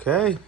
Okay,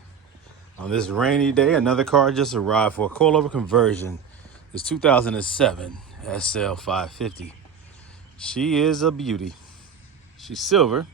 on this rainy day, another car just arrived for a coilover conversion. It's 2007 SL550. She is a beauty. She's silver.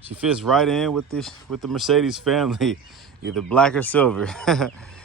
She fits right in with the Mercedes family, either black or silver.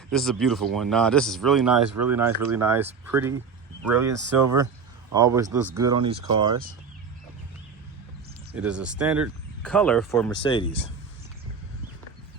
This is a beautiful one. Nah, this is really nice, really nice, really nice. Pretty, brilliant silver. Always looks good on these cars. It is a standard color for Mercedes.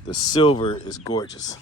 The silver is gorgeous.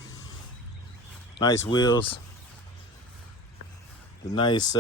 Nice wheels. The nice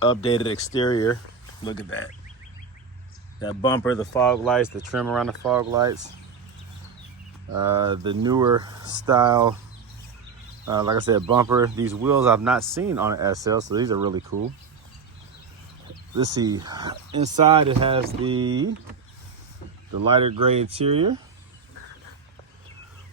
updated exterior. Look at that. That bumper, the fog lights, the trim around the fog lights. The newer style, like I said, bumper. These wheels I've not seen on an SL, so these are really cool. Let's see. Inside it has the lighter gray interior.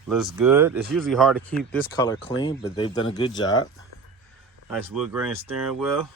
Looks good. It's usually hard to keep this color clean, but they've done a good job. Nice wood grain steering wheel.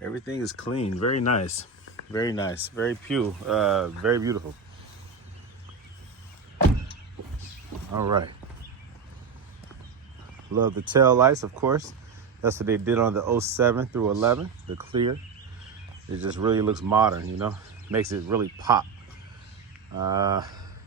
Everything is clean. Very nice. Very nice. Very pure. Very beautiful. All right. Love the tail lights, of course. That's what they did on the 07 through 11. The clear. It just really looks modern, you know. Makes it really pop.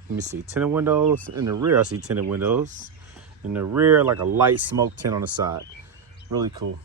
Let me see, tinted windows in the rear. I see tinted windows in the rear, like a light smoke tint on the side. Really cool.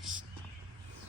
Just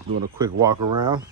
doing a quick walk around.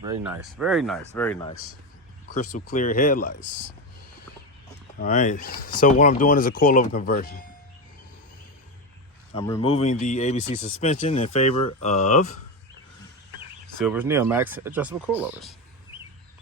Very nice, very nice, very nice. Crystal clear headlights. All right, so what I'm doing is a coilover conversion. I'm removing the ABC suspension in favor of Silver's Neomax adjustable coilovers.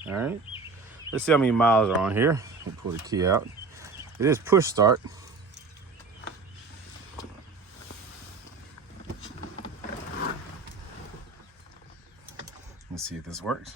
All right, let's see how many miles are on here. We'll pull the key out. It is push start. Let's see if this works.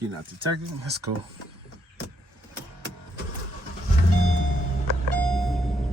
Key not detected. That's cool.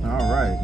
All right,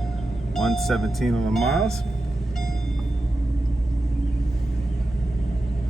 117 on the miles.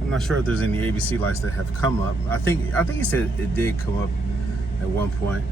I'm not sure if there's any ABC lights that have come up. I think he said it did come up at one point.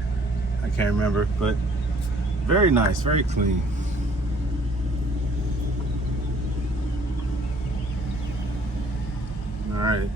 I can't remember, but very nice, very clean. All right,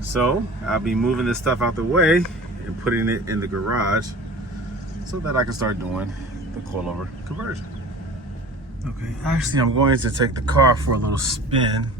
so I'll be moving this stuff out the way and putting it in the garage so that I can start doing the coilover conversion. Okay, actually I'm going to take the car for a little spin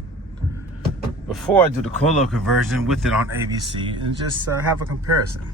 before I do the coilover conversion with it on ABC and just have a comparison.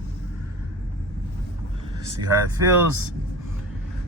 See how it feels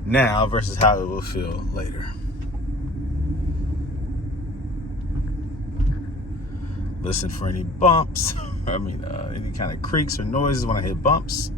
now versus how it will feel later. Listen for any bumps. I mean, any kind of creaks or noises when I hit bumps.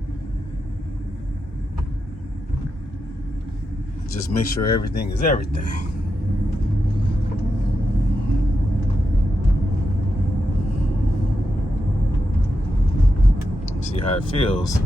Just make sure everything is everything. See how it feels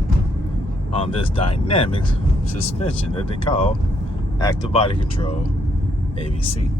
on this dynamic suspension that they call active body control ABC.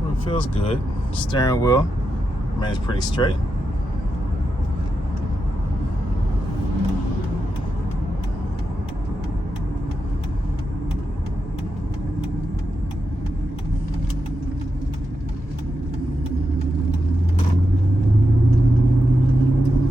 Well, it feels good. Steering wheel remains pretty straight.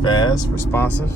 Fast, responsive.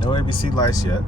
No ABC lights yet.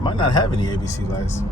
Might not have any ABC lights.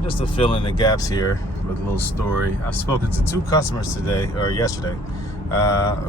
Just to fill in the gaps here with a little story. I've spoken to two customers today, or yesterday,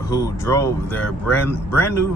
who drove their brand new,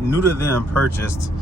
new to them purchased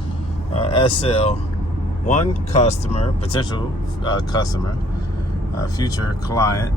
SL. One customer, potential customer, future client,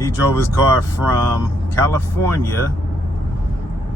He drove his car from California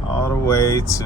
all the way to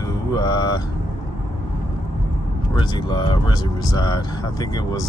where does he reside? I think it was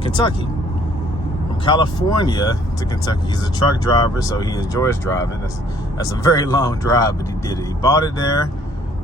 Kentucky. From California to Kentucky. He's a truck driver, so he enjoys driving. That's a very long drive, but he did it. He bought it there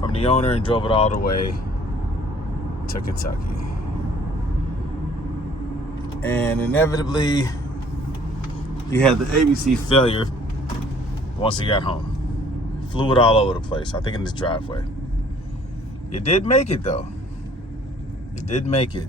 from the owner and drove it all the way to Kentucky. And inevitably, he had the ABC failure once he got home. Fluid all over the place, I think in his driveway. It did make it though. It did make it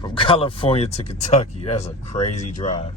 from California to Kentucky. That's a crazy drive.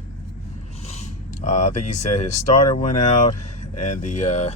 I think he said his starter went out and the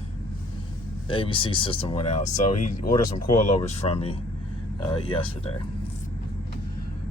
ABC system went out. So he ordered some coilovers from me yesterday.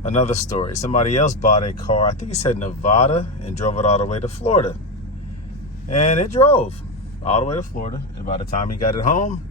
Another story. Somebody else bought a car, I think he said Nevada, and drove it all the way to Florida. And it drove all the way to Florida. And by the time he got it home,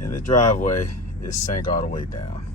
in the driveway, it sank all the way down.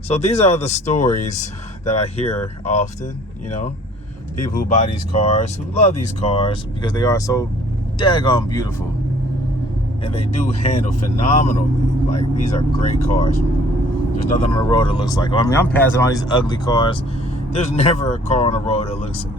So these are the stories that I hear often, you know. People who buy these cars, who love these cars because they are so daggone beautiful. And they do handle phenomenally. Like, these are great cars. There's nothing on the road that looks like them. I mean, I'm passing all these ugly cars. There's never a car on the road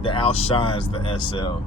that outshines the SL.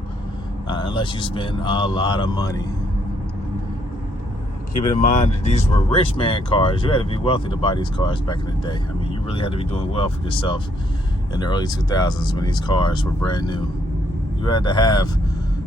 Unless you spend a lot of money. Keep it in mind that these were rich man cars. You had to be wealthy to buy these cars back in the day. I mean, you really had to be doing well for yourself in the early 2000s when these cars were brand new. You had to have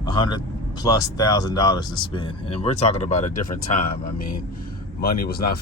$100,000+ to spend. And we're talking about a different time. I mean, money was not...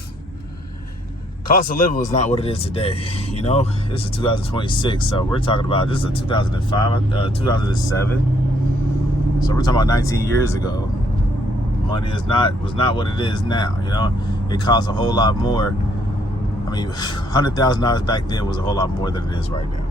Cost of living was not what it is today. You know, this is 2026. So we're talking about, this is a 2005, 2007. So we're talking about 19 years ago. Money was not what it is now, you know. It costs a whole lot more. I mean, $100,000 back then was a whole lot more than it is right now.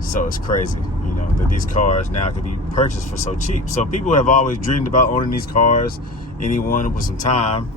So it's crazy, you know, that these cars now can be purchased for so cheap. So people have always dreamed about owning these cars. Anyone with some time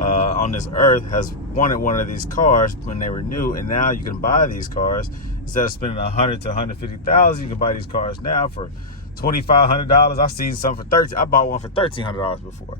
on this earth has wanted one of these cars when they were new, and now you can buy these cars instead of spending $100,000 to $150,000. You can buy these cars now for $2,500. I've seen some for $1,300. I bought one for $1,300 before.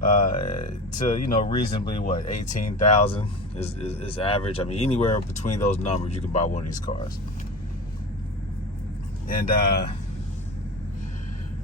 To, you know, reasonably what, $18,000 is average. I mean, anywhere between those numbers, you can buy one of these cars. And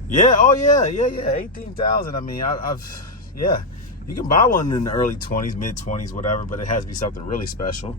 yeah, oh yeah, $18,000. I mean, yeah, you can buy one in the early 20s, mid 20s, whatever, but it has to be something really special.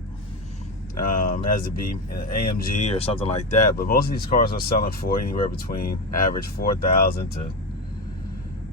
It has to be an AMG or something like that. But most of these cars are selling for anywhere between average $4,000 to,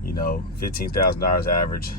you know, $15,000 average.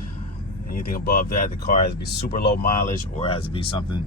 Anything above that, the car has to be super low mileage, or it has to be something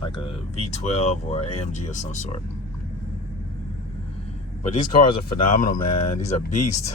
like a V12 or an AMG of some sort. But these cars are phenomenal, man. These are beasts.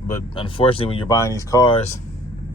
But unfortunately, when you're buying these cars,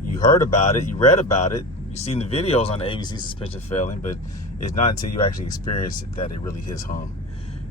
you heard about it, you read about it, you've seen the videos on the ABC suspension failing, but it's not until you actually experience it that it really hits home.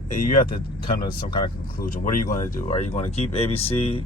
And you have to come to some kind of conclusion. What are you going to do? Are you going to keep ABC,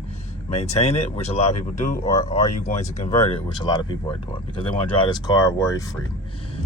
maintain it, which a lot of people do, or are you going to convert it, which a lot of people are doing, because they want to drive this car worry-free?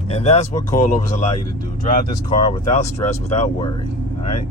And that's what coilovers allow you to do. Drive this car without stress, without worry, all right?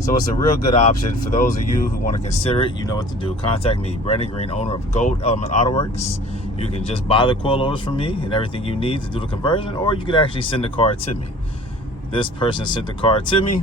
So it's a real good option. For those of you who want to consider it, you know what to do. Contact me, Brandon Green, owner of Gold Element Autoworks. You can just buy the coilovers from me and everything you need to do the conversion, or you could actually send the car to me. This person sent the car to me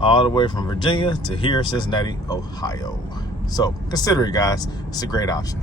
all the way from Virginia to here, Cincinnati, Ohio. So consider it, guys. It's a great option.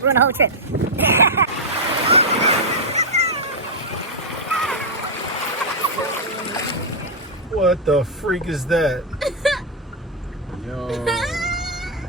Ruin the whole trip. What the freak is that?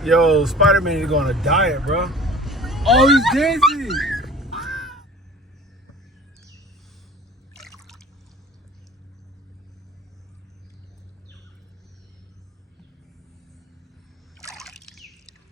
Yo, Spider-Man is going on a diet, bro. Oh, he's dancing.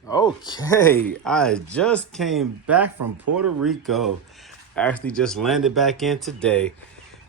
Okay, I just came back from Puerto Rico. Actually just landed back in today.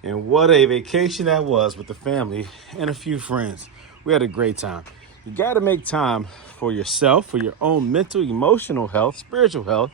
And what a vacation that was with the family and a few friends. We had a great time. You got to make time for yourself, for your own mental, emotional health, spiritual health,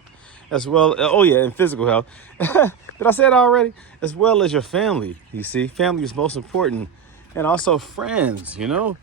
as well. Oh, yeah, and physical health. Did I say it already? As well as your family. You see, family is most important. And also friends, you know.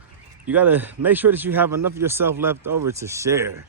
You got to make sure that you have enough of yourself left over to share.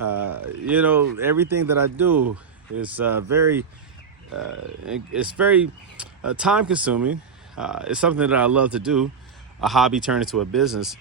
Everything that I do is very time consuming. It's something that I love to do, a hobby turned into a business.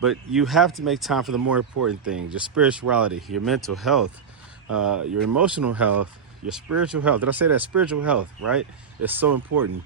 But you have to make time for the more important things: your spirituality, your mental health, your emotional health, your spiritual health. Did I say that? Spiritual health, right? It's so important.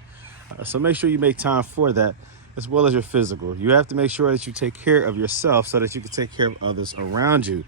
So make sure you make time for that, as well as your physical. You have to make sure that you take care of yourself so that you can take care of others around you.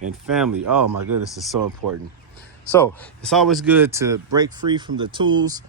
And family, oh my goodness, it's so important. So it's always good to break free from the tools,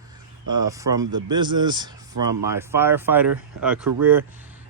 from the business, from my firefighter career,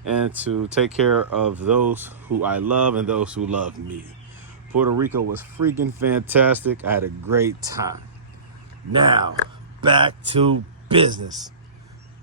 and to take care of those who I love and those who love me. Puerto Rico was freaking fantastic. I had a great time. Now, back to business.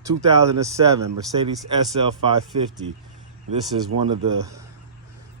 2007 Mercedes SL550. This is one of the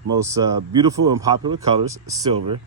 most beautiful and popular colors, silver.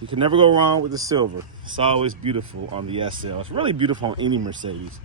You can never go wrong with the silver. It's always beautiful on the SL. It's really beautiful on any Mercedes.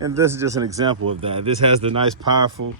And this is just an example of that. This has the nice, powerful,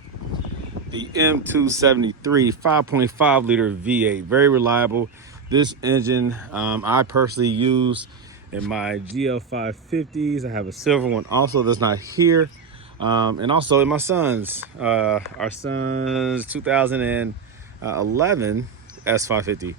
the M273 5.5 liter V8. Very reliable. This engine I personally use in my GL550s. I have a silver one also that's not here. And also in my son's, our son's 2011 S550.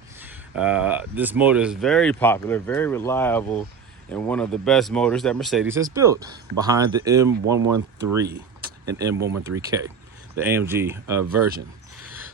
This motor is very popular, very reliable, and one of the best motors that Mercedes has built, behind the M113 and M113K, the AMG version.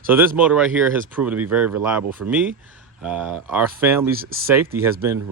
So this motor right here has proven to be very reliable for me. Our family's safety has been,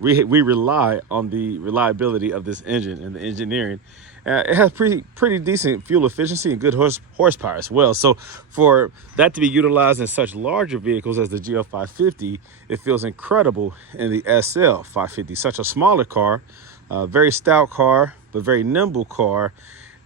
we rely on the reliability of this engine and the engineering. It has pretty decent fuel efficiency and good horsepower as well. So for that to be utilized in such larger vehicles as the GL550, it feels incredible in the SL550. Such a smaller car, very stout car, but very nimble car.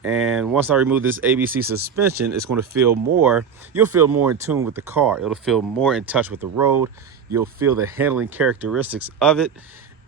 And once I remove this ABC suspension, it's going to feel more, you'll feel more in tune with the car. It'll feel more in touch with the road. You'll feel the handling characteristics of it.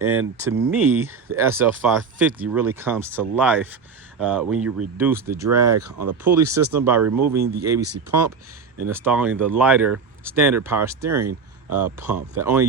And to me, the SL550 really comes to life when you reduce the drag on the pulley system by removing the ABC pump and installing the lighter standard power steering pump that only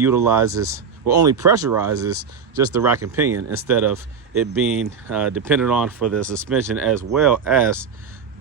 pressurizes just the rack and pinion instead of it being dependent on for the suspension as well as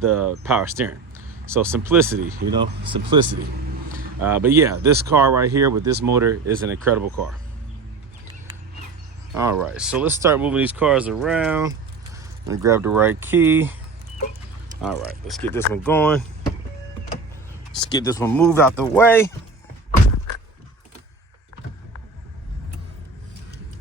the power steering. So simplicity, simplicity. But yeah, this car right here with this motor is an incredible car. All right, so let's start moving these cars around and grab the right key. All right, let's get this one going. Let's get this one moved out the way.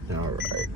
All right.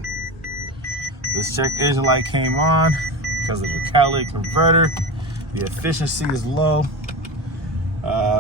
This check engine light came on because of the catalytic converter. The efficiency is low,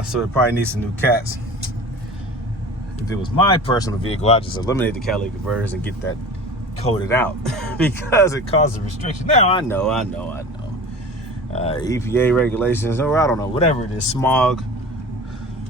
so it probably needs some new cats. If it was my personal vehicle, I'd just eliminate the catalytic converters and get that coated out because it causes restriction. Now, I know. EPA regulations, or I don't know, whatever it is, smog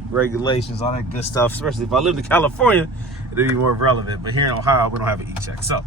regulations, all that good stuff. Especially if I lived in California, it'd be more relevant. But here in Ohio, we don't have an E-check. So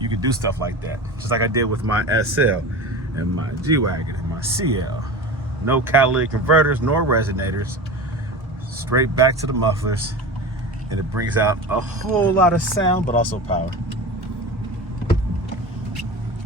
you can do stuff like that, just like I did with my SL and my G-Wagon and my CL. No catalytic converters, nor resonators. Straight back to the mufflers, and it brings out a whole lot of sound, but also power.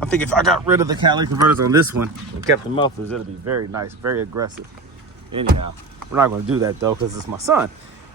I think if I got rid of the catalytic converters on this one and kept the mufflers, it'd be very nice, very aggressive. Anyhow, we're not going to do that though, because it's my son,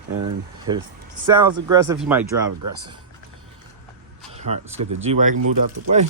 and if it sounds aggressive, he might drive aggressive. All right, let's get the G-Wagon moved out the way.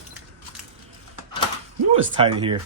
Ooh, it's tight in here.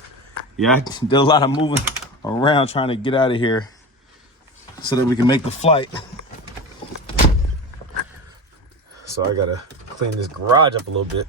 Yeah, I did a lot of moving around trying to get out of here so that we can make the flight. So I gotta clean this garage up a little bit.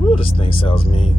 Ooh, this thing sounds mean.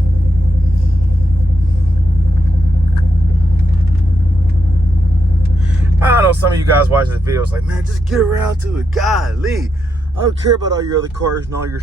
I know some of you guys watching this video is like, man, just get around to it. Golly, I don't care about all your other cars and all your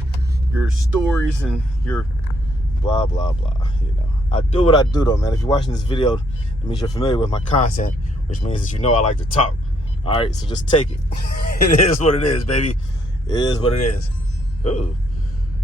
stories and your blah blah blah. You know, I do what I do though, man. If you're watching this video, it means you're familiar with my content, which means that you know I like to talk. All right, so just take it. It is what it is, baby. It is what it is. Ooh,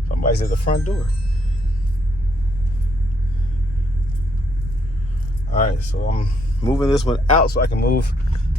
somebody's at the front door. All right, so I'm moving this one out so I can move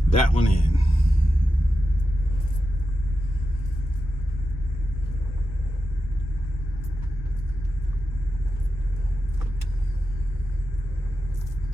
that one in.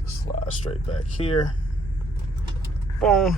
Just slide straight back here. Boom.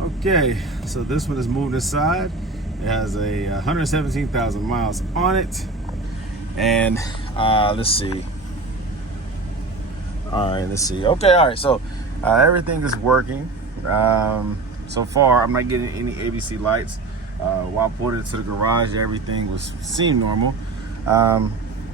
Okay, so this one is moved aside. It has a 117,000 miles on it. And let's see. All right, let's see. Okay, all right, so everything is working. So far, I'm not getting any ABC lights. While I pulled it to the garage, everything seemed normal.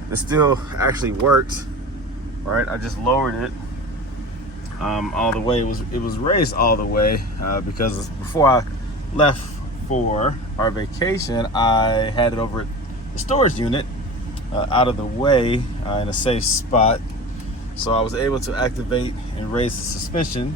It still actually works. All right, I just lowered it all the way. It was raised all the way because before I left for our vacation, I had it over at the storage unit out of the way in a safe spot. So I was able to activate and raise the suspension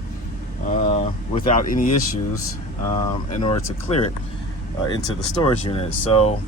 without any issues in order to clear it into the storage unit. So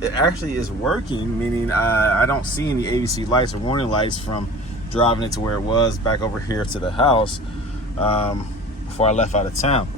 it actually is working, meaning I don't see any ABC lights or warning lights from driving it to where it was back over here to the house before I left out of town.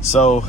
So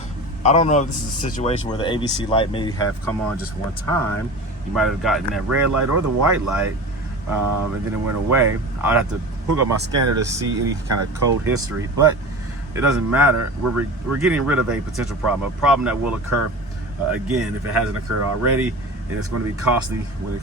I don't know if this is a situation where the ABC light may have come on just one time. You might have gotten that red light or the white light, and then it went away. I'd have to hook up my scanner to see any kind of code history, but it doesn't matter. We're getting rid of a potential problem, a problem that will occur again if it hasn't occurred already, and it's going to be costly when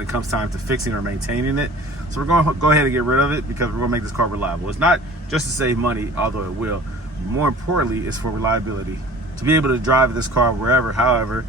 it comes time to fixing or maintaining it. So we're going to go ahead and get rid of it because we're going to make this car reliable. It's not just to save money, although it will. More importantly, it's for reliability. To be able to drive this car wherever, however,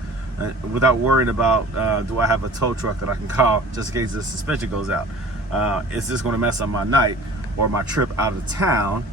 without worrying about do I have a tow truck that I can call just in case the suspension goes out. Is this going to mess up my night or my trip out of town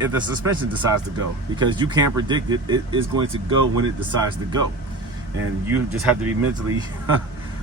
if the suspension decides to go? Because you can't predict it. It is going to go when it decides to go. And you just have to be mentally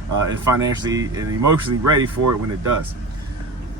and financially and emotionally ready for it when it does.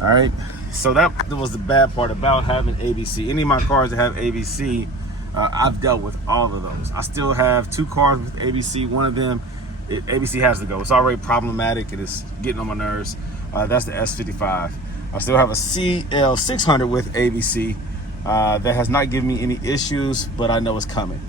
All right. So that was the bad part about having ABC. Any of my cars that have ABC, I've dealt with all of those. I still have 2 cars with ABC. One of them, ABC has to go. It's already problematic. It is getting on my nerves. That's the S55. I still have a CL600 with ABC that has not given me any issues, but I know it's coming.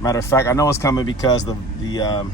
Matter of fact, I know it's coming because the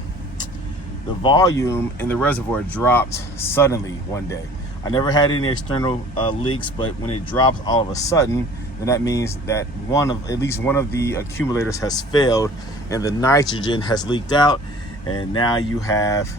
volume in the reservoir dropped suddenly one day. I never had any external leaks, but when it drops all of a sudden, then that means that at least one of the accumulators has failed and the nitrogen has leaked out, and now you have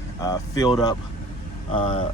filled up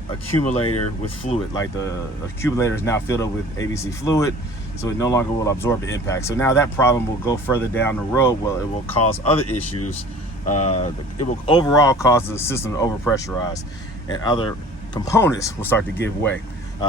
accumulator with fluid. Like the accumulator is now filled up with ABC fluid, so it no longer will absorb the impact. So now that problem will go further down the road. Well, it will cause other issues. It will overall cause the system to overpressurize, and other components will start to give way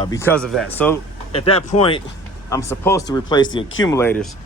because of that. So at that point, I'm supposed to replace the accumulators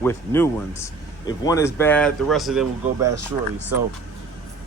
with new ones. If one is bad, the rest of them will go bad shortly. So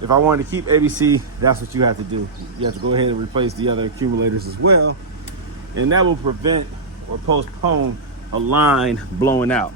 if I wanted to keep ABC, that's what you have to do. You have to go ahead and replace the other accumulators as well. And that will prevent or postpone a line blowing out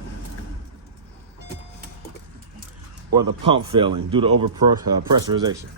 or the pump failing due to pressurization.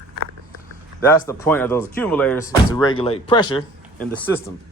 That's the point of those accumulators, is to regulate pressure in the system.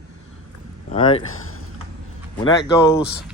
All right. When that goes,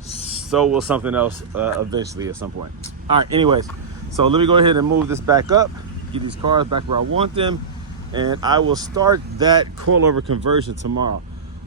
so will something else eventually at some point. All right, anyways, so let me go ahead and move this back up, get these cars back where I want them, and I will start that coilover conversion tomorrow.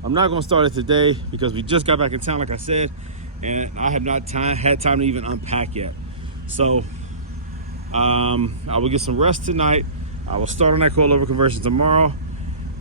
I'm not gonna start it today because we just got back in town, like I said, and I have not had time to even unpack yet. So I will get some rest tonight. I will start on that coilover conversion tomorrow,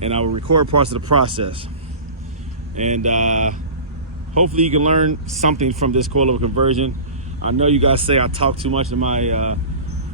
and I will record parts of the process. And hopefully you can learn something from this coilover conversion. I know you guys say I talk too much in my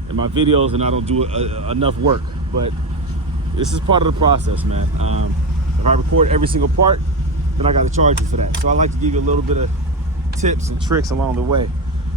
videos and I don't do enough work, but this is part of the process, man. If I record every single part, then I got to charge you for that. So I like to give you a little bit of tips and tricks along the way.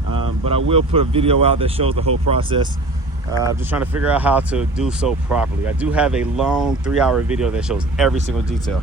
But I will put a video out that shows the whole process. I'm just trying to figure out how to do so properly. I do have a long 3-hour video that shows every single detail.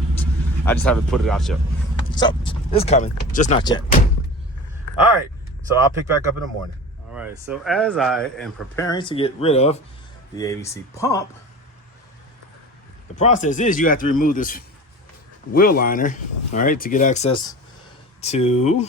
I just haven't put it out yet. So it's coming, just not yet. All right, so I'll pick back up in the morning. All right, so as I am preparing to get rid of the ABC pump, the process is you have to remove this wheel liner, all right, to get access to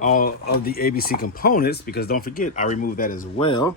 all of the ABC components, because don't forget, I removed that as well.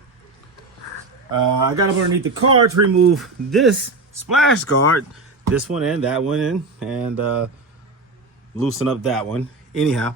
I got up underneath the car to remove this splash guard, this one and that one, and loosen up that one. Anyhow,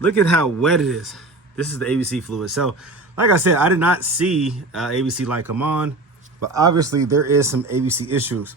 look at how wet it is. This is the ABC fluid. So, like I said, I did not see ABC light come on, but obviously there is some ABC issues.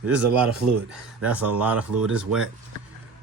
This is a lot of fluid. That's a lot of fluid. It's wet,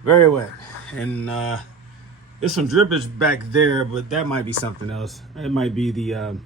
very wet, and there's some drippage back there, but that might be something else. It might be the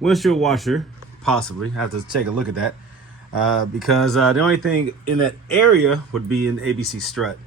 windshield washer, possibly. I have to take a look at that because the only thing in that area would be an ABC strut.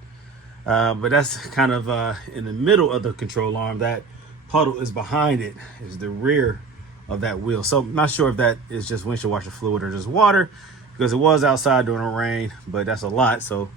But that's kind of in the middle of the control arm. That puddle is behind it, is the rear of that wheel. So I'm not sure if that is just windshield washer fluid or just water, because it was outside during the rain, but that's a lot. So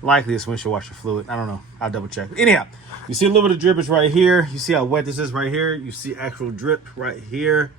likely it's windshield washer fluid. I don't know. I'll double check. But anyhow, you see a little bit of drippage right here. You see how wet this is right here. You see actual drip right here.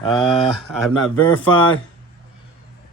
I have not verified,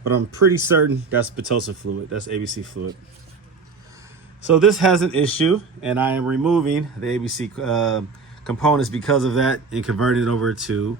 but I'm pretty certain that's Pitosa fluid. That's ABC fluid. So this has an issue, and I am removing the ABC components because of that and converting it over to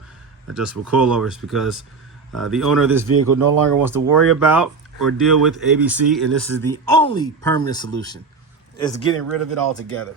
adjustable coilovers, because the owner of this vehicle no longer wants to worry about or deal with ABC, and this is the only permanent solution, is getting rid of it altogether.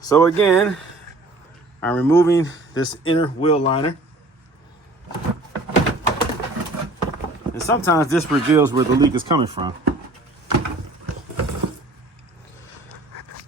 So again, I'm removing this inner wheel liner. And sometimes this reveals where the leak is coming from.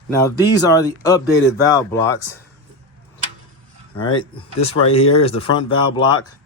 Now these are the updated valve blocks. All right, this right here is the front valve block.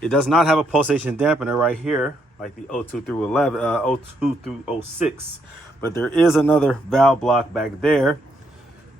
It does not have a pulsation dampener right here, like the 02 through 11, 02 through 06. But there is another valve block back there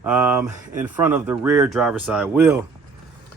in front of the rear driver's side wheel.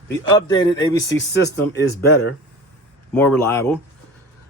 The updated ABC system is better, more reliable.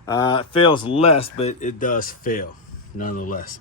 It fails less, but it does fail nonetheless.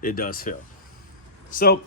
It does fail. So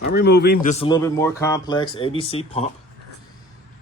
I'm removing this a little bit more complex ABC pump.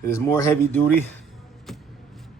It is more heavy duty,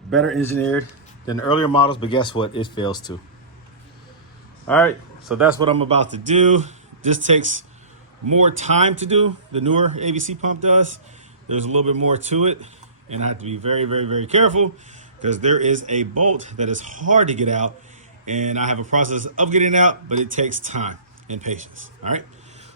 better engineered than the earlier models, but guess what? It fails too. All right, so that's what I'm about to do. This takes more time to do. The newer ABC pump does. There's a little bit more to it, and I have to be very, very, very careful because there is a bolt that is hard to get out, and I have a process of getting it out, but it takes time and patience. All right,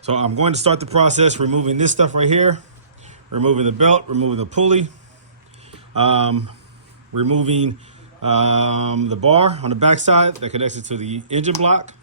so I'm going to start the process removing this stuff right here, removing the belt, removing the pulley, removing the bar on the back side that connects it to the engine block.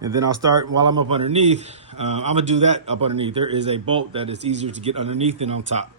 And then I'll start while I'm up underneath. I'm gonna do that up underneath. There is a bolt that is easier to get underneath than on top.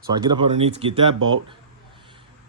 So I get up underneath to get that bolt.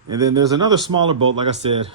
And then there's another smaller bolt, like I said.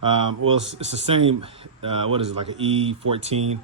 Well, it's the same, what is it, like an E14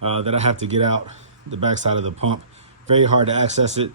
that I have to get out the back side of the pump. Very hard to access it,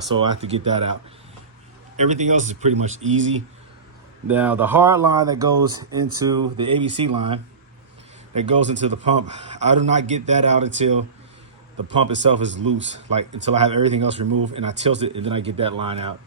so I have to get that out. Everything else is pretty much easy. Now, the hard line that goes into the ABC line, that goes into the pump, I do not get that out until the pump itself is loose, like until I have everything else removed and I tilt it, and then I get that line out.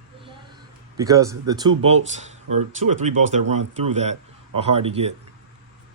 Because the two bolts, or 2 or 3 bolts that run through that, are hard to get.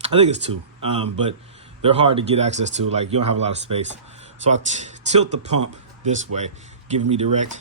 I think it's 2, but they're hard to get access to, like you don't have a lot of space. So I tilt the pump this way, giving me direct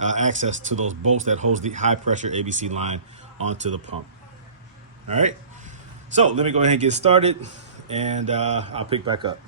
access to those bolts that holds the high pressure ABC line onto the pump. All right, so let me go ahead and get started, and I'll pick back up.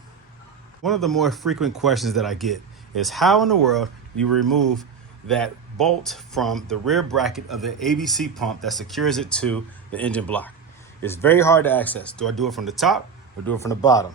One of the more frequent questions that I get is how in the world you remove that bolt from the rear bracket of the ABC pump that secures it to the engine block. It's very hard to access. Do I do it from the top or do it from the bottom?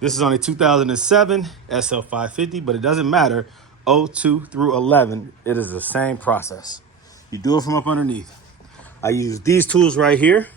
This is on a 2007 SL550, but it doesn't matter. 02 through 11, it is the same process. You do it from up underneath. I use these tools right here.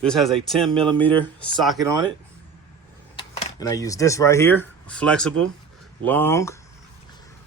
This has a 10mm socket on it. And I use this right here, flexible, long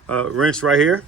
wrench right here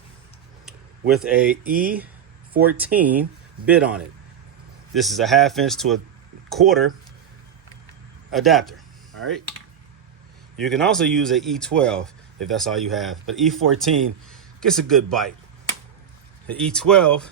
with a E14 bit on it. This is a 1/2 inch to a 1/4 adapter, all right? You can also use a E12 if that's all you have, but E14 gets a good bite. The E12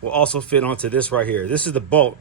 will also fit onto this right here. This is the bolt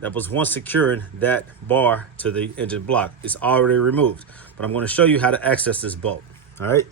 that was once securing that bar to the engine block. It's already removed, but I'm going to show you how to access this bolt, all right?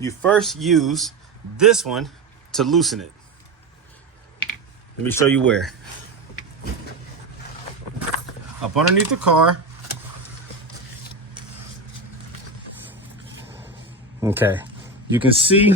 You first use this one to loosen it. Let me show you where. Up underneath the car. Okay, you can see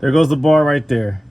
there goes the bar right there.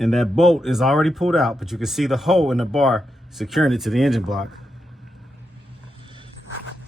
And that bolt is already pulled out, but you can see the hole in the bar securing it to the engine block.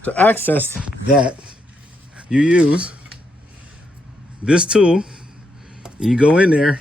To access that, you use this tool. You go in there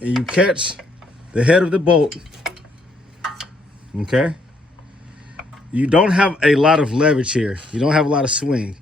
and you catch the head of the bolt, okay? You don't have a lot of leverage here. You don't have a lot of swing.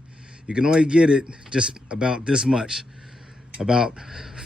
You can only get it just about this much, about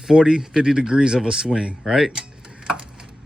40, 50 degrees of a swing, right?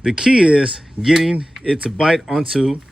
The key is getting it to bite onto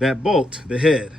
that bolt, the head,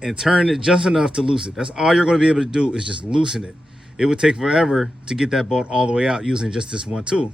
and turn it just enough to loosen it. That's all you're going to be able to do is just loosen it. It would take forever to get that bolt all the way out using just this one tool.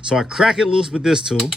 So I crack it loose with this tool,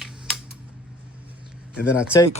and then I take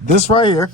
this right here,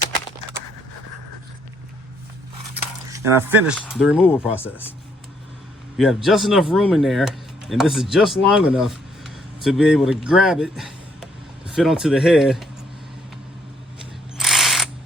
and I finish the removal process. You have just enough room in there, and this is just long enough to be able to grab it, to fit onto the head,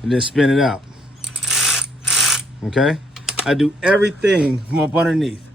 and then spin it out, okay? I do everything from up underneath.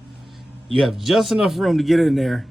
You have just enough room to get in there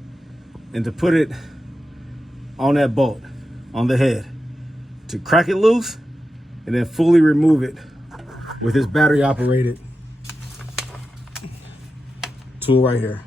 and to put it on that bolt, on the head, to crack it loose, and then fully remove it with this battery operated tool right here.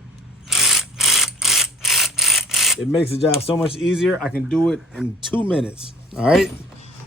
It makes the job so much easier. I can do it in 2 minutes, all right?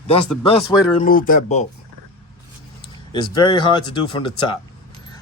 That's the best way to remove that bolt. It's very hard to do from the top.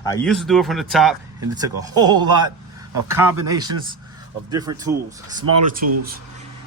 I used to do it from the top, and it took a whole lot of combinations of different tools, smaller tools,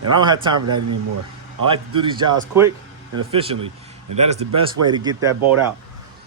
and I don't have time for that anymore. I like to do these jobs quick and efficiently, and that is the best way to get that bolt out.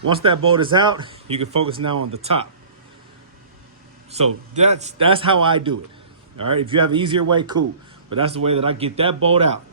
Once that bolt is out, you can focus now on the top. So that's how I do it. All right, if you have an easier way, cool. But that's the way that I get that bolt out.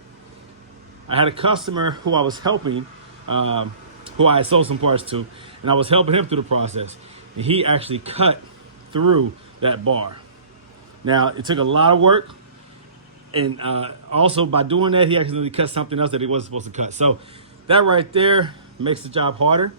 I had a customer who I was helping, who I had sold some parts to, and I was helping him through the process. And he actually cut through that bar. Now, it took a lot of work. And also by doing that, he accidentally cut something else that he wasn't supposed to cut. So that right there makes the job harder.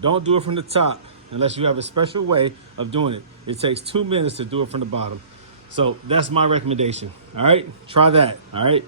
Don't do it from the top unless you have a special way of doing it. It takes 2 minutes to do it from the bottom. So that's my recommendation. All right, try that. All right.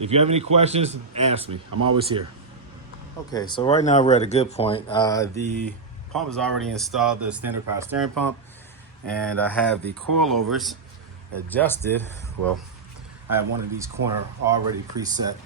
If you have any questions, ask me. I'm always here. Okay, so right now we're at a good point. The pump is already installed, the standard power steering pump, and I have the coilovers adjusted. Well, I have one of these corner already preset.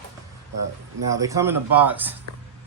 Now they come in a box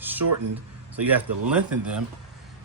shortened, so you have to lengthen them,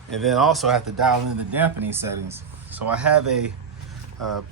and then also have to dial in the dampening settings. So I have a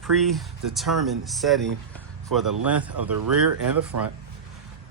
predetermined setting for the length of the rear and the front.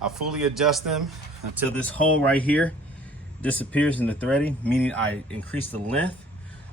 I fully adjust them until this hole right here disappears in the threading, meaning I increase the length.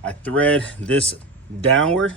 I thread this downward,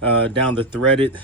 down the threaded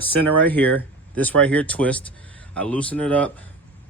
center right here. This right here twist. I loosen it up.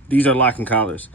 These are locking collars.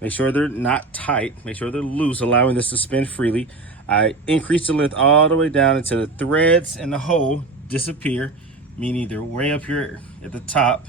Make sure they're not tight. Make sure they're loose, allowing this to spin freely. I increase the length all the way down until the threads in the hole disappear, meaning they're way up here at the top.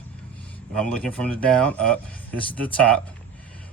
If I'm looking from the down up, this is the top.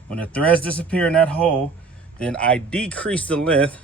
When the threads disappear in that hole, then I decrease the length,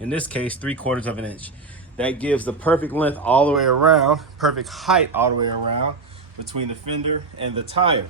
in this case 3/4 of an inch. That gives the perfect length all the way around, perfect height all the way around between the fender and the tire.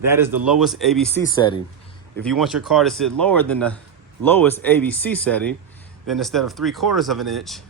That is the lowest ABC setting. If you want your car to sit lower than the lowest ABC setting, then instead of 3/4 of an inch,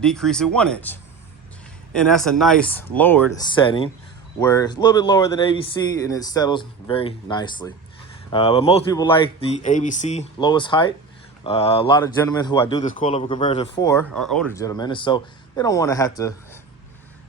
decrease it 1 inch. And that's a nice lowered setting where it's a little bit lower than ABC and it settles very nicely. But most people like the ABC lowest height. A lot of gentlemen who I do this coilover conversion for are older gentlemen, and so they don't want to have to,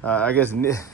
I guess,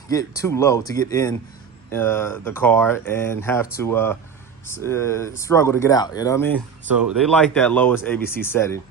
get too low to get in the car and have to struggle to get out. You know what I mean? So they like that lowest ABC setting.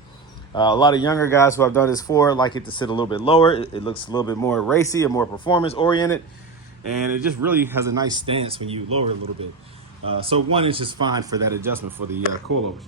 A lot of younger guys who I've done this for like it to sit a little bit lower. It looks a little bit more racy and more performance oriented, and it just really has a nice stance when you lower it a little bit. So 1 inch is fine for that adjustment for the coilovers.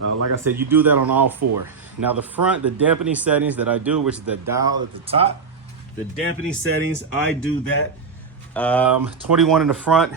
Like I said, you do that on all four. Now the front, the dampening settings that I do, which is the dial at the top, the dampening settings, I do that 21 in the front.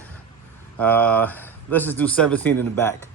Let's just do 17 in the back.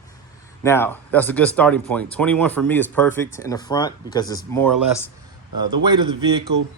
Now, that's a good starting point. 21 for me is perfect in the front because it's more or less the weight of the vehicle,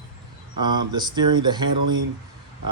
the steering, the handling.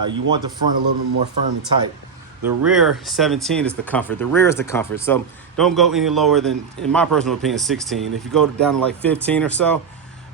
You want the front a little bit more firm and tight. The rear, 17 is the comfort. The rear is the comfort. So don't go any lower than, in my personal opinion, 16. If you go down to like 15 or so,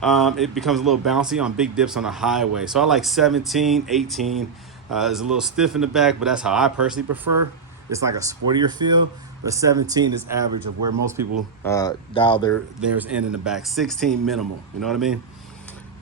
it becomes a little bouncy on big dips on the highway. So I like 17, 18. Is a little stiff in the back, but that's how I personally prefer. It's like a sportier feel. But 17 is average of where most people dial theirs in the back. 16 minimal. You know what I mean?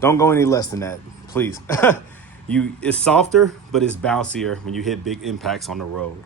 Don't go any less than that, please. It's softer, but it's bouncier when you hit big impacts on the road.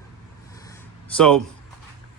So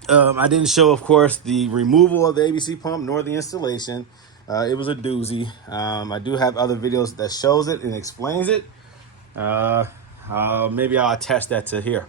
I didn't show, of course, the removal of the ABC pump nor the installation. It was a doozy. I do have other videos that shows it and explains it. Maybe I'll attach that to here,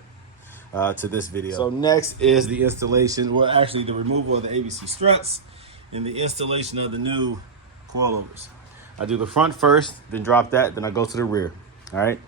to this video. So next is the installation, well, actually the removal of the ABC struts and the installation of the new coilovers. I do the front first, then drop that, then I go to the rear. All right.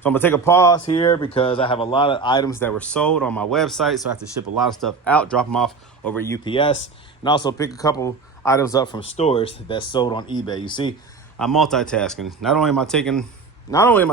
So I'm gonna take a pause here because I have a lot of items that were sold on my website. So I have to ship a lot of stuff out, drop them off over UPS, and also pick a couple items up from stores that's sold on eBay. You see, I'm multitasking. Not only am I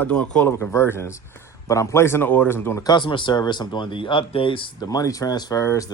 doing coilover conversions, but I'm placing the orders. I'm doing the customer service. I'm doing the updates, the money transfers,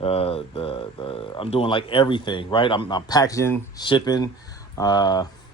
I'm doing like everything, right? I'm packaging, shipping.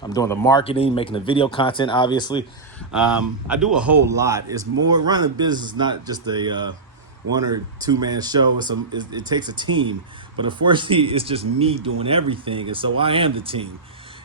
I'm doing the marketing, making the video content, obviously. I do a whole lot. It's more, running a business is not just a 1 or 2 man show. It takes a team, but unfortunately it's just me doing everything. And so I am the team,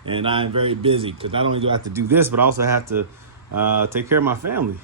and I am very busy because not only do I have to do this, but I also have to take care of my family.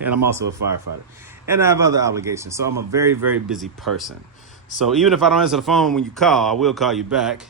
And I'm also a firefighter, and I have other obligations. So I'm a very, very busy person. So even if I don't answer the phone when you call, I will call you back.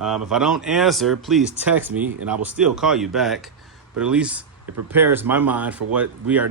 If I don't answer, please text me and I will still call you back. But at least it prepares my mind for what we are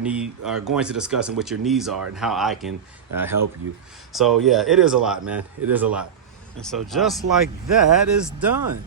going to discuss and what your needs are and how I can help you. So yeah, it is a lot, man. It is a lot. And so just like that is done.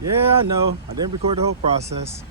Yeah, I know. I didn't record the whole process.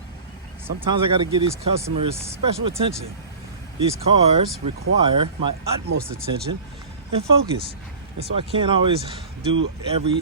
Sometimes I got to give these customers special attention. These cars require my utmost attention and focus. And so I can't always do every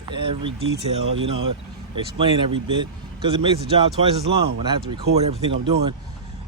detail, explain every bit, because it makes the job twice as long when I have to record everything I'm doing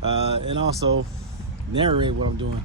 and also narrate what I'm doing.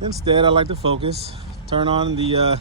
Instead, I like to focus, turn on the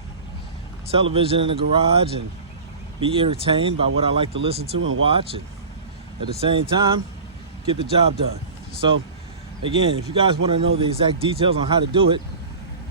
television in the garage and be entertained by what I like to listen to and watch, and at the same time, get the job done. So again, if you guys want to know the exact details on how to do it,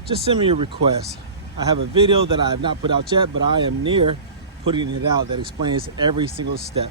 just send me a request. I have a video that I have not put out yet, but I am near putting it out that explains every single step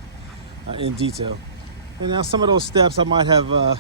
in detail. And now some of those steps I might have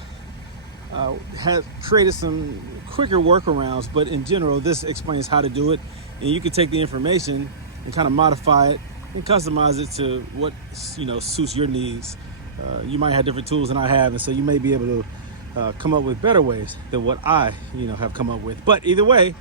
created some quicker workarounds, but in general, this explains how to do it. And you can take the information and kind of modify it and customize it to what suits your needs. You might have different tools than I have, and so you may be able to come up with better ways than what I have come up with. But either way,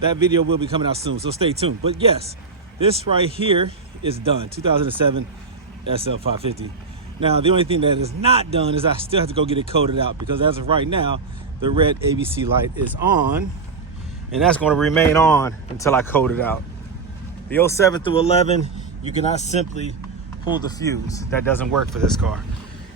that video will be coming out soon, so stay tuned. But yes, this right here is done. 2007 SL550. Now, the only thing that is not done is I still have to go get it coated out, because as of right now, the red ABC light is on, and that's going to remain on until I coat it out. The 07 through 11, you cannot simply pull the fuse. That doesn't work for this car.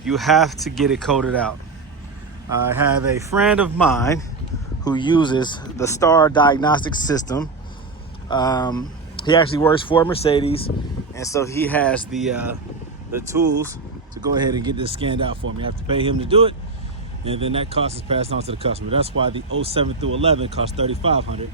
You have to get it coated out. I have a friend of mine who uses the Star diagnostic system. He actually works for Mercedes, and so he has the tools to go ahead and get this scanned out for me. I have to pay him to do it, and then that cost is passed on to the customer. That's why the 07 through 11 costs $3,500,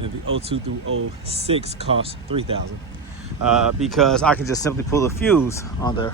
and the 02 through 06 costs $3,000. Because I can just simply pull the fuse on the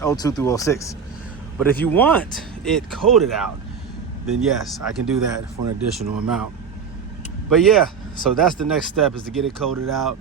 02 through 06. But if you want it coded out, then yes, I can do that for an additional amount. But yeah, so that's the next step, is to get it coded out.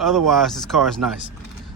Otherwise, this car is nice.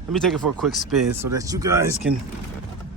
Let me take it for a quick spin so that you guys can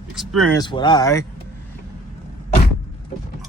experience what I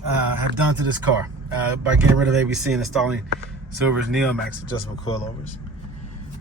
have done to this car by getting rid of ABC and installing Silver's Neomax adjustable coilovers.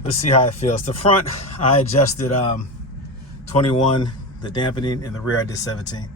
Let's see how it feels. The front, I adjusted 21, the dampening, and the rear I did 17.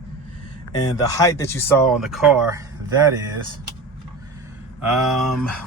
And the height that you saw on the car, that is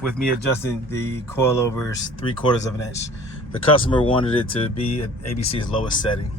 with me adjusting the coilovers 3/4 of an inch. The customer wanted it to be at ABC's lowest setting,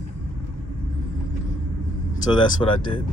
so that's what I did.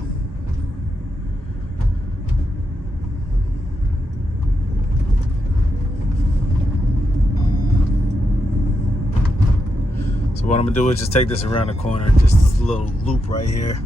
So what I'm gonna do is just take this around the corner, just this little loop right here.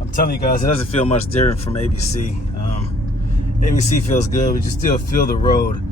I'm telling you guys, it doesn't feel much different from ABC. ABC feels good, but you still feel the road.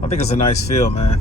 I think it's a nice feel, man.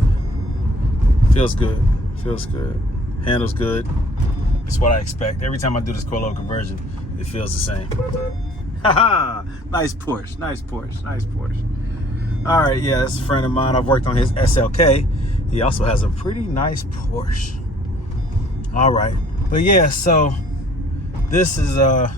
Feels good. Feels good. Handles good. It's what I expect. Every time I do this coilover conversion, it feels the same. Haha! Nice Porsche. Nice Porsche. Nice Porsche. All right, yeah, that's a friend of mine. I've worked on his SLK. He also has a pretty nice Porsche. All right. But yeah, so this is a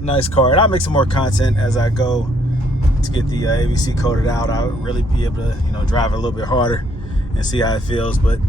nice car. And I'll make some more content as I go to get the ABC coded out. I'll really be able to, drive it a little bit harder and see how it feels. But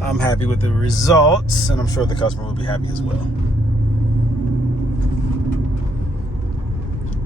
I'm happy with the results, and I'm sure the customer will be happy as well.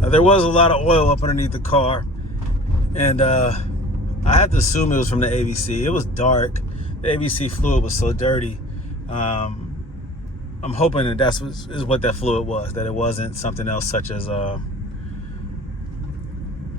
Now, there was a lot of oil up underneath the car, and I had to assume it was from the ABC. It was dark. The ABC fluid was so dirty. I'm hoping that that's what that fluid was, that it wasn't something else such as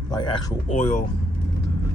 like actual oil.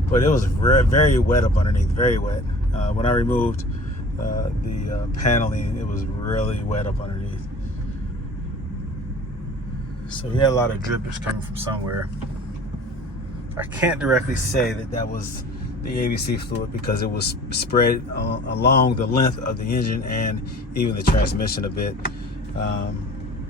But it was very wet up underneath, very wet. When I removed the paneling, it was really wet up underneath. So he had a lot of drippage coming from somewhere. I can't directly say that was the ABC fluid because it was spread along the length of the engine and even the transmission a bit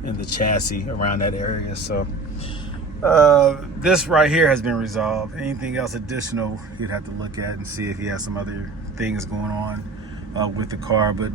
in the chassis around that area. So this right here has been resolved. Anything else additional, you'd have to look at and see if he has some other things going on with the car. But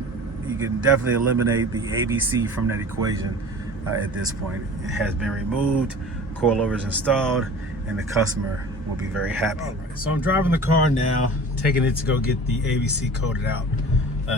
you can definitely eliminate the ABC from that equation at this point. It has been removed, coilovers installed, and the customer will be very happy. All right, so I'm driving the car now, taking it to go get the ABC coded out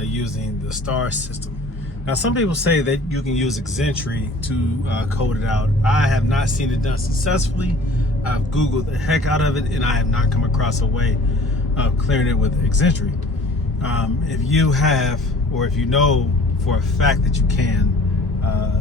using the STAR system. Now, some people say that you can use Exentry to code it out. I have not seen it done successfully. I've Googled the heck out of it, and I have not come across a way of clearing it with Exentry. If you have, or if you know for a fact that you can,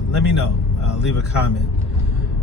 let me know. Leave a comment.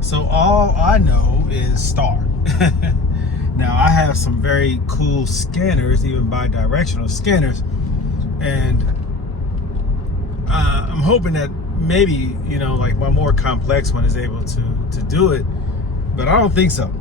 So all I know is STAR. Now, I have some very cool scanners, even bi-directional scanners, and I'm hoping that maybe, like my more complex one is able to do it, but I don't think so.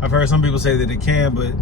I've heard some people say that it can, but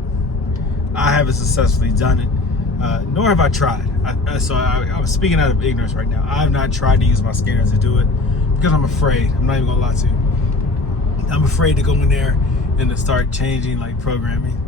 I haven't successfully done it, nor have I tried. So I'm speaking out of ignorance right now. I have not tried to use my scanners to do it because I'm afraid. I'm not even gonna lie to you. I'm afraid to go in there and to start changing, like, programming.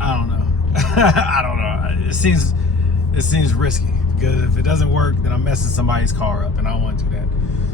I don't know. I don't know. It seems risky, because if it doesn't work, then I'm messing somebody's car up, and I don't want to do that.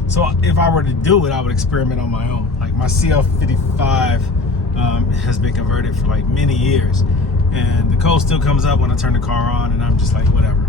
So if I were to do it, I would experiment on my own. Like, my CL55 has been converted for like many years, and the code still comes up when I turn the car on, and I'm just like, whatever.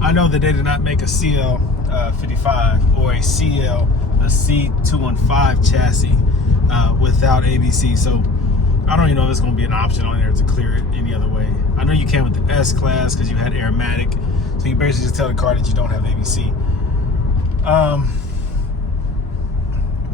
I know that they did not make a CL55 or a C215 chassis without ABC, so I don't even know if there's going to be an option on there to clear it any other way. I know you can with the S-Class because you had aromatic, So you basically just tell the car that you don't have ABC.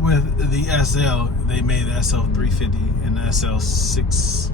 With the SL, they made the SL350 and the SL6.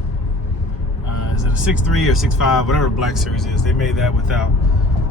Is it a 6.3 or 6.5, whatever the Black Series is? They made that without.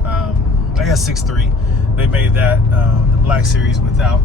I guess 6.3. They made that the Black Series without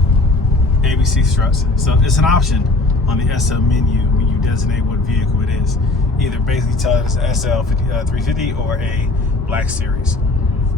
ABC struts. So it's an option on the SL menu when you designate what vehicle it is. Either basically tell it it's SL350 or a Black Series.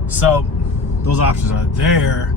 So those options are there.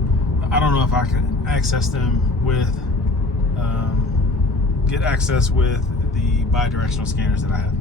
I don't know if I can access them with, get access with the bi-directional scanners that I have.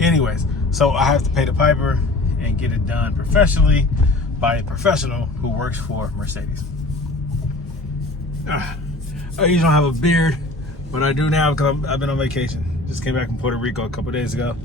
Anyways, so I have to pay the piper and get it done professionally by a professional who works for Mercedes. I usually don't have a beard, but I do now because I've been on vacation. Just came back from Puerto Rico a couple days ago.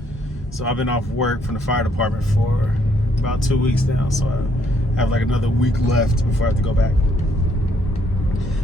So I've been off work from the fire department for about 2 weeks now. So I have like another week left before I have to go back.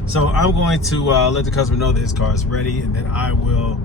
So I'm going to let the customer know that his car is ready, and then I will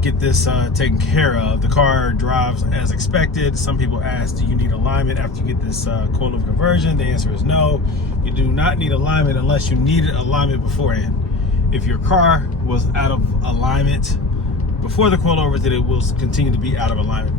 get this taken care of. The car drives as expected. Some people ask, do you need alignment after you get this coilover conversion? The answer is no. You do not need alignment unless you needed alignment beforehand. If your car was out of alignment before the coilover, then it will continue to be out of alignment.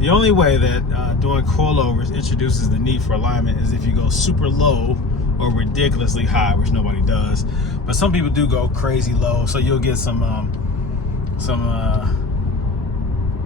The only way that doing coilovers introduces the need for alignment is if you go super low or ridiculously high, which nobody does. But some people do go crazy low, so you'll get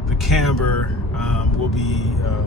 the camber will be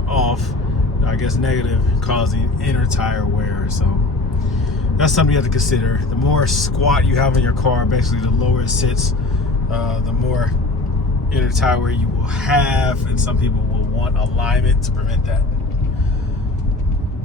off, I guess negative, causing inner tire wear. So that's something you have to consider. The more squat you have in your car, basically the lower it sits, the more inner tire wear you will have, and some people will want alignment to prevent that.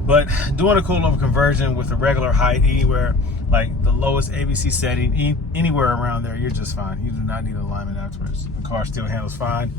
But doing a coilover conversion with a regular height anywhere, like the lowest ABC setting, anywhere around there, you're just fine. You do not need alignment afterwards. The car still handles fine.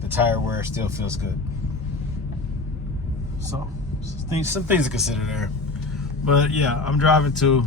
The tire wear still feels good. So, some things to consider there. But yeah, I'm driving to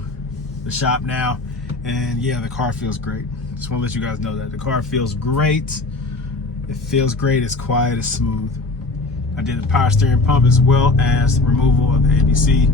the shop now, and yeah, the car feels great. Just want to let you guys know that the car feels great. It feels great. It's quiet. It's smooth. I did the power steering pump as well as removal of the ABC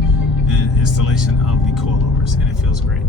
and installation of the coilovers, and it feels great.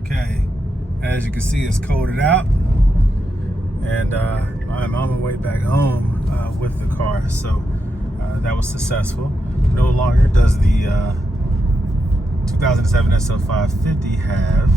Okay, as you can see, it's coated out, and I'm on my way back home with the car, so that was successful. No longer does the 2007 SL550 have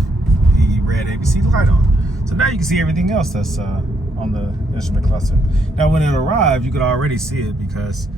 the red ABC light on, so now you can see everything else that's on the instrument cluster. Now when it arrived, you could already see it because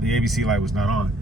the ABC light was not on.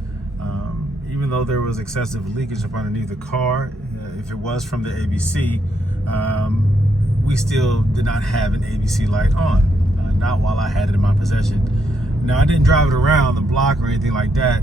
Even though there was excessive leakage up underneath the car, if it was from the ABC, we still did not have an ABC light on, not while I had it in my possession. Now I didn't drive it around the block or anything like that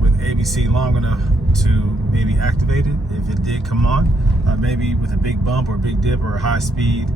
with ABC long enough to maybe activate it if it did come on, maybe with a big bump or a big dip or a high speed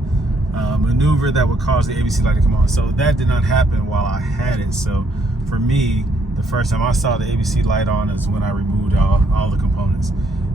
maneuver that would cause the ABC light to come on. So that did not happen while I had it. So for me, the first time I saw the ABC light on is when I removed all the components.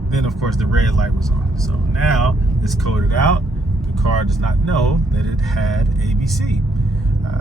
Then of course the red light was on. So now it's coded out. The car does not know that it had ABC.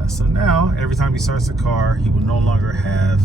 So now every time he starts the car, he will no longer have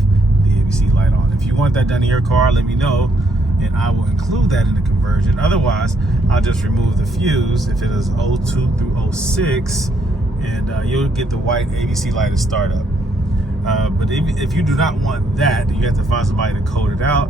the ABC light on. If you want that done in your car, let me know, and I will include that in the conversion. Otherwise, I'll just remove the fuse if it is 02 through 06, and you'll get the white ABC light at startup. But if you do not want that, then you have to find somebody to code it out,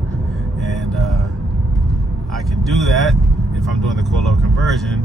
and I can do that if I'm doing the coilover conversion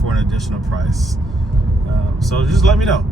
for an additional price. So just let me know.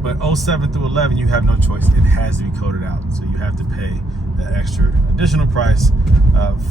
But 07 through 11, you have no choice. It has to be coded out. So you have to pay the extra additional price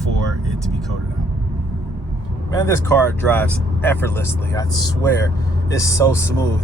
for it to be coded out. Man, this car drives effortlessly. I swear, it's so smooth.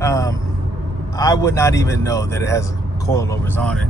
I would not even know that it has coilovers on it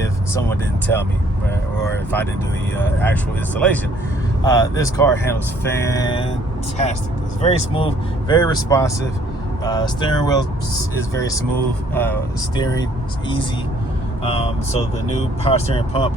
if someone didn't tell me, or if I didn't do the actual installation. This car handles fantastic. It's very smooth, very responsive. Steering wheel is very smooth. Steering is easy. So the new power steering pump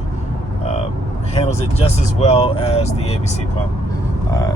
handles it just as well as the ABC pump,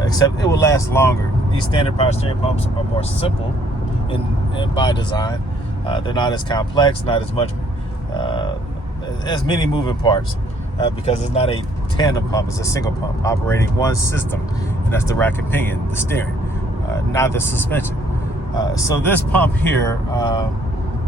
except it will last longer. These standard power steering pumps are more simple in by design. They're not as complex, not as much has many moving parts because it's not a tandem pump, it's a single pump operating one system, and that's the rack and pinion, the steering, not the suspension. So this pump here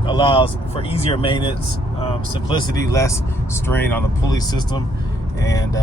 allows for easier maintenance, simplicity, less strain on the pulley system, and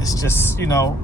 it's just, you know,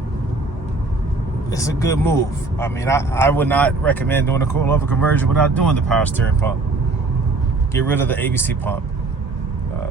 it's a good move. I mean, I would not recommend doing a coilover conversion without doing the power steering pump. Get rid of the ABC pump.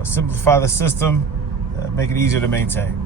Simplify the system, make it easier to maintain.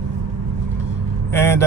And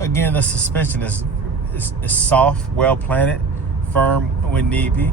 again, the suspension is soft, well planted, firm when need be.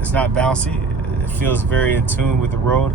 It's not bouncy. It feels very in tune with the road.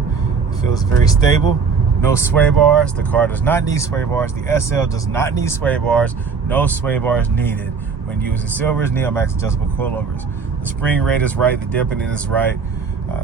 It feels very stable. No sway bars. The car does not need sway bars. The SL does not need sway bars. No sway bars needed when using Silver's Neomax adjustable coilovers. The spring rate is right. The dipping is right.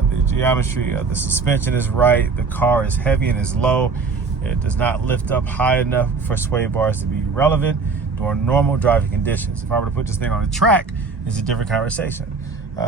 The geometry of the suspension is right. The car is heavy and is low. It does not lift up high enough for sway bars to be relevant during normal driving conditions. If I were to put this thing on a track, it's a different conversation.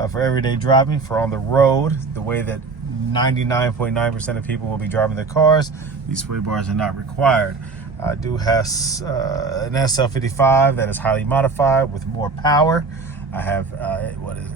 For everyday driving, for on the road, the way that 99.9% of people will be driving their cars, these sway bars are not required. I do have an SL550 that is highly modified with more power. I have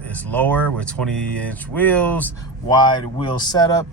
it's lower with 20-inch wheels, wide wheel setup,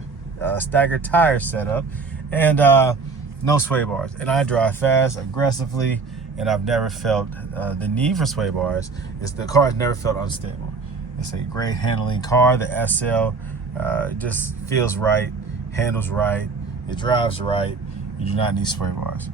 staggered tire setup, and no sway bars. And I drive fast, aggressively, and I've never felt the need for sway bars. The car has never felt unstable. It's a great handling car. The SL just feels right, handles right, it drives right. You do not need sway bars.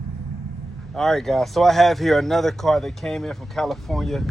All right, guys, so I have here another car that came in from California,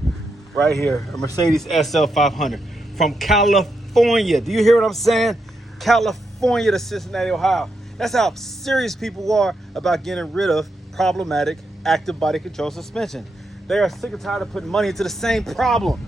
right here, a Mercedes SL500 from California. Do you hear what I'm saying? California to Cincinnati, Ohio. That's how serious people are about getting rid of problematic active body control suspension. They are sick and tired of putting money into the same problem.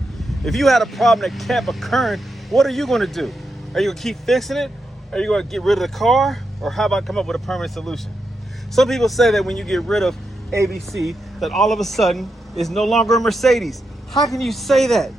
If you had a problem that kept occurring, what are you going to do? Are you going to keep fixing it? Are you going to get rid of the car? Or how about come up with a permanent solution? Some people say that when you get rid of ABC, that all of a sudden is no longer a Mercedes. How can you say that?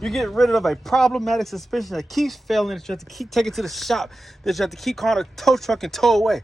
You get rid of a problematic suspension that keeps failing, that you have to keep taking to the shop, that you have to keep calling a tow truck and tow away.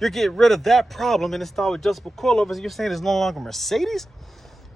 You're getting rid of that problem and install adjustable coilovers, and you're saying it's no longer Mercedes?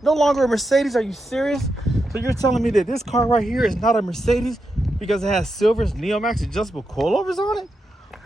No longer a Mercedes? Are you serious? So you're telling me that this car right here is not a Mercedes because it has Silver's Neomax adjustable coilovers on it?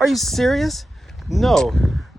Are you serious? No,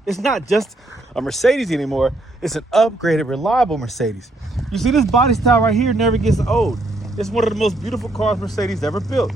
it's not just a Mercedes anymore. It's an upgraded, reliable Mercedes. You see, this body style right here never gets old. It's one of the most beautiful cars Mercedes ever built.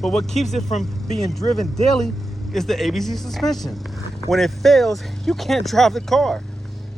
But what keeps it from being driven daily is the ABC suspension. When it fails, you can't drive the car.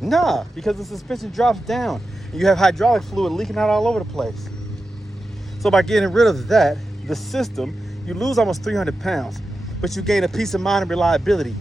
Nah, because the suspension drops down and you have hydraulic fluid leaking out all over the place. So by getting rid of that, the system, you lose almost 300 pounds, but you gain a peace of mind and reliability.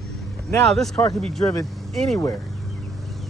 Now this car can be driven anywhere.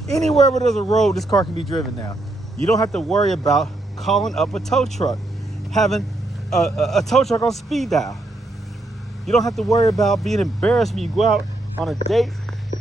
Anywhere where there's a road, this car can be driven now. You don't have to worry about calling up a tow truck, having a tow truck on speed dial. You don't have to worry about being embarrassed when you go out on a date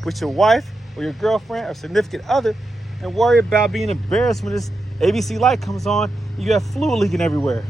with your wife or your girlfriend or significant other and worry about being embarrassed when this ABC light comes on and you have fluid leaking everywhere.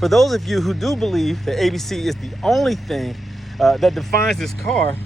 For those of you who do believe that ABC is the only thing that defines this car,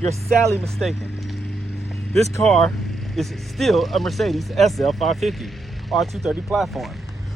you're sadly mistaken. This car is still a Mercedes SL550 R230 platform.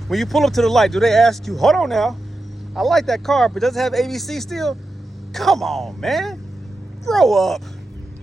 When you pull up to the light, do they ask you, hold on now, I like that car, but does it have ABC still? Come on, man. Grow up.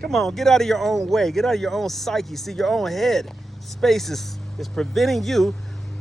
Come on, get out of your own way. Get out of your own psyche. See, your own head space is preventing you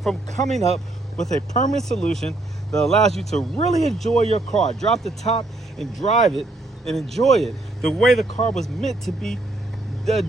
from coming up with a permanent solution that allows you to really enjoy your car. Drop the top and drive it and enjoy it the way the car was meant to be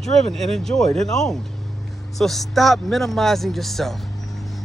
driven and enjoyed and owned. So stop minimizing yourself.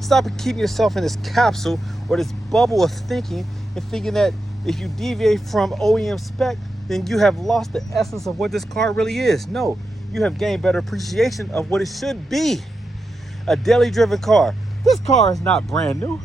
Stop keeping yourself in this capsule or this bubble of thinking and thinking that if you deviate from OEM spec, then you have lost the essence of what this car really is. No, you have gained better appreciation of what it should be. A daily driven car. This car is not brand new.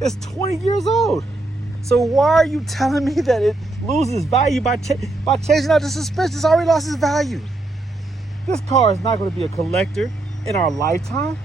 It's 20 years old. So why are you telling me that it loses value by changing out the suspension? It's already lost its value. This car is not going to be a collector in our lifetime.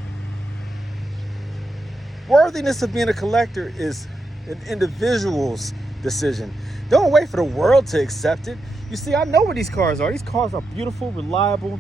Worthiness of being a collector is an individual's decision. Don't wait for the world to accept it. You see, I know what these cars are. These cars are beautiful, reliable,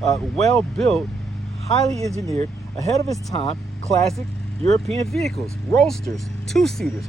well-built, highly engineered, ahead of its time, classic European vehicles, roadsters, two-seaters.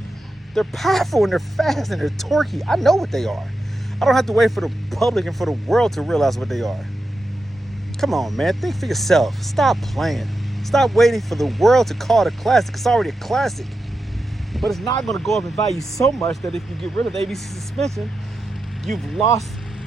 They're powerful and they're fast and they're torquey. I know what they are. I don't have to wait for the public and for the world to realize what they are. Come on, man. Think for yourself. Stop playing. Stop waiting for the world to call it a classic. It's already a classic. But it's not going to go up in value so much that if you get rid of the ABC suspension, you've lost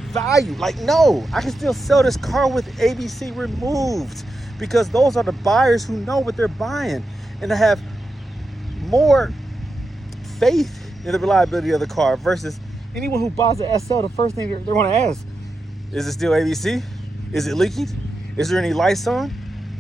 value. Like, no, I can still sell this car with ABC removed because those are the buyers who know what they're buying and to have more faith in the reliability of the car versus anyone who buys an SL. The first thing they're going to ask, is it still ABC? Is it leaking? Is there any lights on?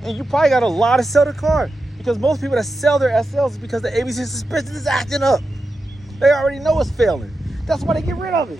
And you probably got a lot to sell the car because most people that sell their SLs is because the ABC suspension is acting up. They already know it's failing. That's why they get rid of it.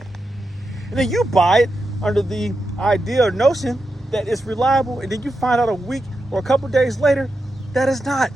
And then you buy it under the idea or notion that it's reliable, and then you find out a week or a couple days later that it's not.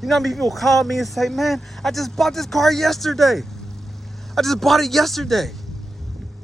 You know how many people call me and say, man, I just bought this car yesterday. I just bought it yesterday.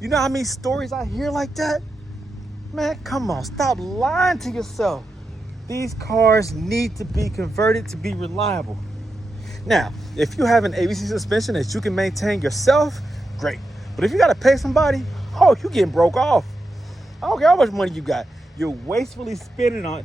You know how many stories I hear like that? Man, come on, stop lying to yourself. These cars need to be converted to be reliable. Now, if you have an ABC suspension that you can maintain yourself, great. But if you got to pay somebody, oh, you're getting broke off. I don't care how much money you got. You're wastefully spending it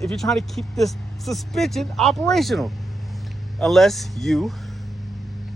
if you're trying to keep this suspension operational. Unless you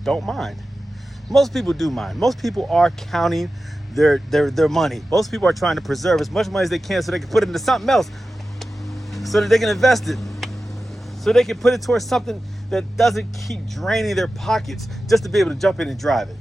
don't mind. Most people do mind. Most people are counting their money. Most people are trying to preserve as much money as they can so they can put it into something else, so that they can invest it, so they can put it towards something that doesn't keep draining their pockets just to be able to jump in and drive it.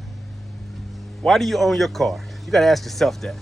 Why do you own your car? You got to ask yourself that.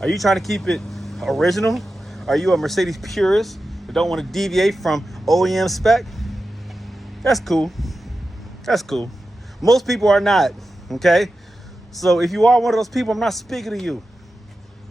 Are you trying to keep it original? Are you a Mercedes purist that don't want to deviate from OEM spec? That's cool. That's cool. Most people are not, okay? So if you are one of those people, I'm not speaking to you.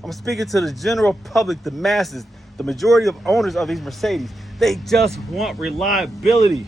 I'm speaking to the general public, the masses, the majority of owners of these Mercedes. They just want reliability.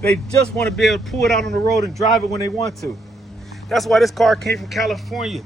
They just want to be able to pull it out on the road and drive it when they want to. That's why this car came from California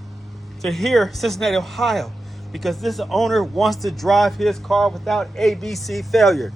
to here, Cincinnati, Ohio, because this owner wants to drive his car without ABC failure.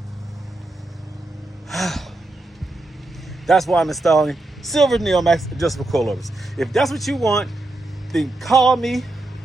That's why I'm installing silver Neomax adjustable coilovers. If that's what you want, then call me,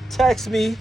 text me,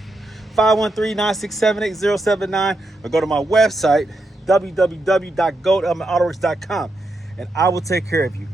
513-967-8079, or go to my website, www.goatautoworks.com, and I will take care of you.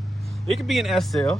It could be an SL.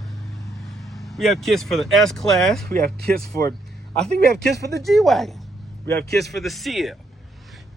We have kits for the S-Class. We have kits for, I think we have kits for the G-Wagon. We have kits for the CL.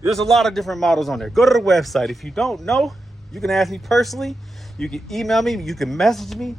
There's a lot of different models on there. Go to the website. If you don't know, you can ask me personally. You can email me. You can message me.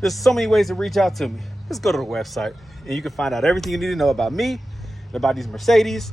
There's so many ways to reach out to me. Just go to the website, and you can find out everything you need to know about me, and about these Mercedes,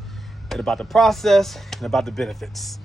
and about the process, and about the benefits.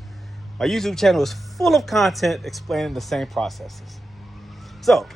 My YouTube channel is full of content explaining the same processes. So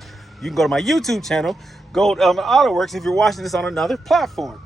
you can go to my YouTube channel, go to Autoworks if you're watching this on another platform.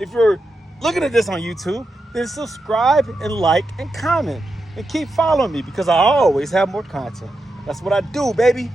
If you're looking at this on YouTube, then subscribe and like and comment and keep following me because I always have more content. That's what I do, baby.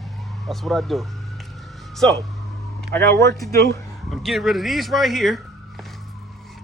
That's what I do. So I got work to do. I'm getting rid of these right here,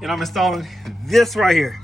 and I'm installing this right here.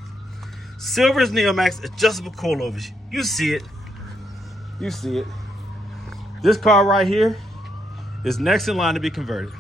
Silver's Neomax adjustable coilovers. You see it. You see it. This car right here is next in line to be converted.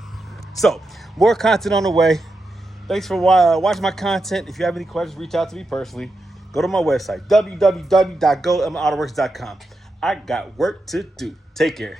So more content on the way. Thanks for watching my content. If you have any questions, reach out to me personally. Go to my website, www.goatautoworks.com. I got work to do. Take care.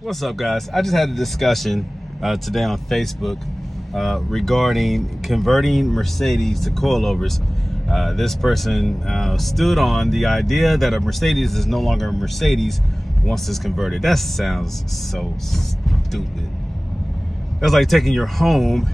What's up, guys? I just had a discussion today on Facebook regarding converting Mercedes to coilovers. This person stood on the idea that a Mercedes is no longer a Mercedes once it's converted. That sounds so stupid. That's like taking your home,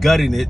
gutting it,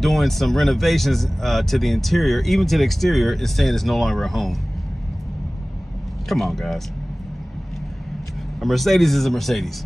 doing some renovations to the interior, even to the exterior, and saying it's no longer a home. Come on, guys. A Mercedes is a Mercedes.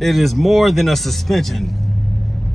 It is more than a suspension.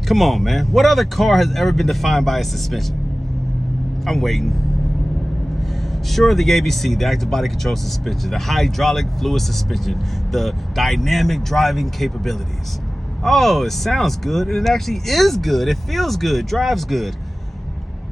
Come on, man. What other car has ever been defined by a suspension? I'm waiting. Sure, the ABC, the active body control suspension, the hydraulic fluid suspension, the dynamic driving capabilities. Oh, it sounds good, and it actually is good. It feels good, drives good.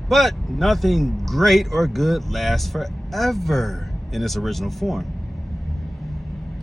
But nothing great or good lasts forever in its original form.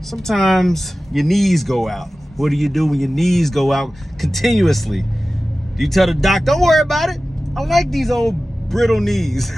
Sometimes your knees go out. What do you do when your knees go out continuously? Do you tell the doc, don't worry about it? I like these old brittle knees.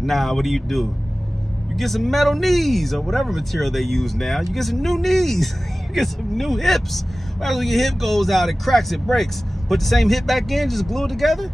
Nah, what do? You get some metal knees or whatever material they use now. You get some new knees. You get some new hips. When your hip goes out, it cracks, it breaks. Put the same hip back in, just glue it together.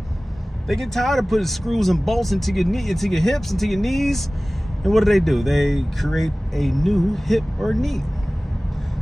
They get tired of putting screws and bolts into your knee, into your hips, into your knees. And what do? They create a new hip or knee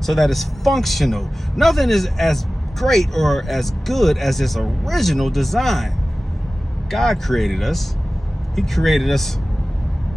so that it's functional. Nothing is as great or as good as its original design. God created us. He created us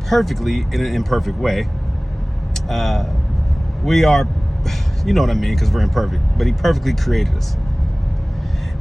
perfectly in an imperfect way. We are, you know what I mean, because we're imperfect, but he perfectly created us.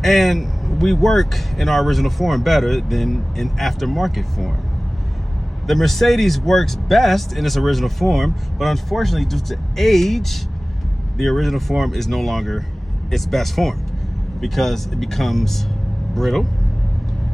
And we work in our original form better than in aftermarket form. The Mercedes works best in its original form, but unfortunately, due to age, the original form is no longer its best form because it becomes brittle,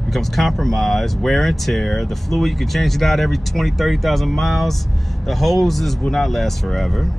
becomes compromised, wear and tear. The fluid, you can change it out every 20, 30,000 miles. The hoses will not last forever.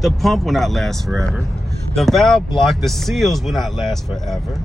The pump will not last forever. The valve block, the seals will not last forever.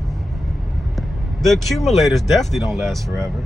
The accumulators definitely don't last forever.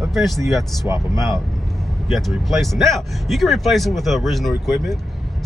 Eventually, you have to swap them out. You have to replace them. Now, you can replace them with the original equipment.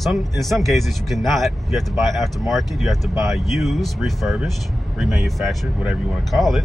In some cases, you cannot. You have to buy aftermarket. You have to buy used, refurbished, remanufactured, whatever you want to call it.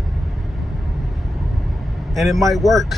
And it might work.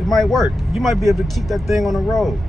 It might work. You might be able to keep that thing on the road.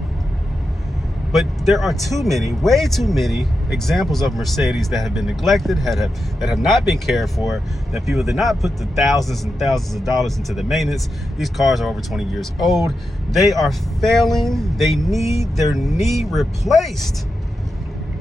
But there are too many, way too many examples of Mercedes that have been neglected, that have not been cared for, that people did not put the thousands and thousands of dollars into the maintenance. These cars are over 20 years old. They are failing. They need their knee replaced.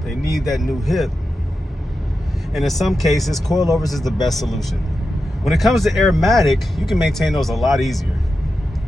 They need that new hip. And in some cases, coilovers is the best solution. When it comes to aromatic, you can maintain those a lot easier.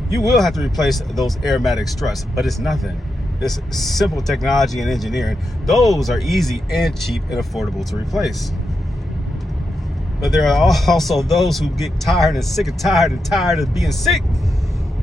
You will have to replace those aromatic struts, but it's nothing. It's simple technology and engineering. Those are easy and cheap and affordable to replace. But there are also those who get tired and sick and tired of being sick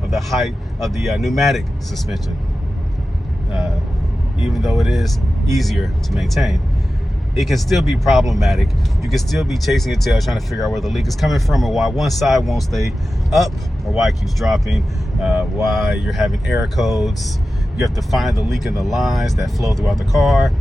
of the height of the pneumatic suspension. Even though it is easier to maintain, it can still be problematic. You can still be chasing your tail trying to figure out where the leak is coming from, or why one side won't stay up, or why it keeps dropping, why you're having error codes. You have to find the leak in the lines that flow throughout the car.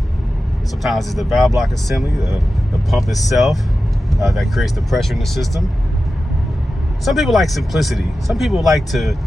Sometimes it's the valve block assembly, the pump itself that creates the pressure in the system. Some people like simplicity. Some people like to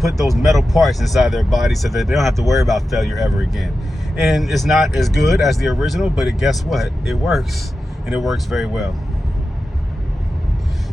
put those metal parts inside their body so that they don't have to worry about failure ever again. And it's not as good as the original, but guess what? It works, and it works very well.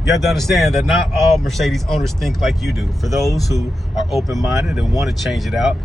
You have to understand that not all Mercedes owners think like you do. For those who are open-minded and want to change it out,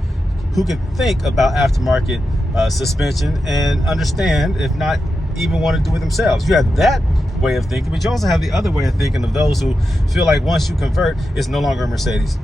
who can think about aftermarket suspension and understand, if not even want to do it themselves. You have that way of thinking, but you also have the other way of thinking of those who feel like once you convert, it's no longer a Mercedes.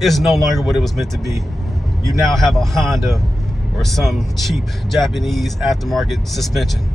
It's no longer what it was meant to be. You now have a Honda or some cheap Japanese aftermarket suspension.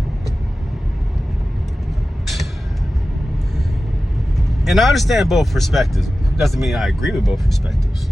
And I understand both perspectives. Doesn't mean I agree with both perspectives.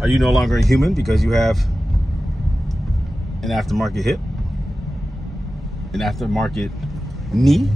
Are you no longer a human because you have an aftermarket hip, an aftermarket knee,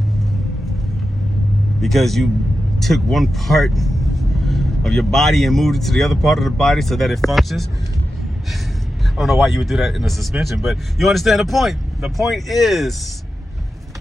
because you took one part of your body and moved it to the other part of the body so that it functions? I don't know why you would do that in a suspension, but you understand the point. The point is,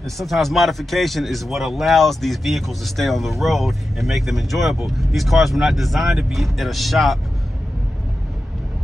and sometimes modification is what allows these vehicles to stay on the road and make them enjoyable. These cars were not designed to be in a shop.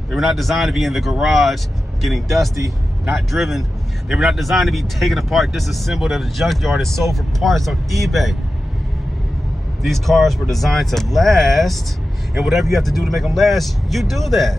They were not designed to be in the garage getting dusty, not driven. They were not designed to be taken apart, disassembled at a junkyard and sold for parts on eBay. These cars were designed to last, and whatever you have to do to make them last, you do that.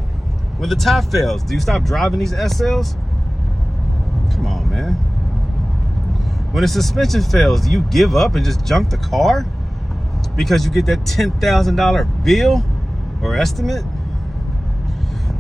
When the top fails, do you stop driving these SLs? Come on, man. When the suspension fails, do you give up and just junk the car? because you get that $10,000 bill or estimate.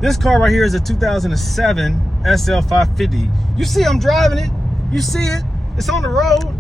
This car right here is a 2007 SL550. You see I'm driving it. You see it. It's on the road.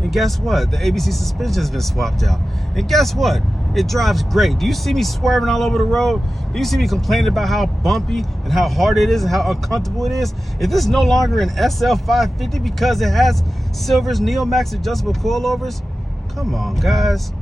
And guess what? The ABC suspension has been swapped out. And guess what? It drives great. Do you see me swerving all over the road? Do you see me complaining about how bumpy and how hard it is and how uncomfortable it is? Is this no longer an SL550 because it has Silver's Neomax adjustable coilovers? Come on, guys.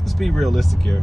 Let's be realistic here.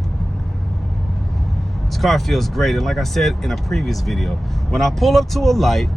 This car feels great. And like I said in a previous video, when I pull up to a light,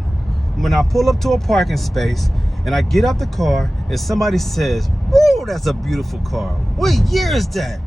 when I pull up to a parking space, and I get out the car and somebody says, "Whoa, that's a beautiful car. What year is that?"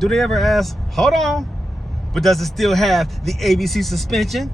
Do they ever ask, "Hold on, but does it still have the ABC suspension?"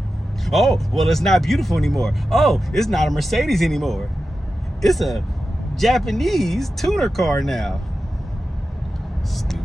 "Oh, well, it's not beautiful anymore." "Oh, it's not a Mercedes anymore. It's a Japanese tuner car now." Stupid.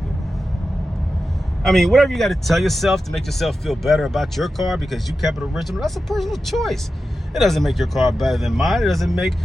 I mean, whatever you got to tell yourself to make yourself feel better about your car because you kept it original, that's a personal choice. It doesn't make your car better than mine. It doesn't make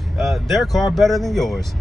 their car better than yours.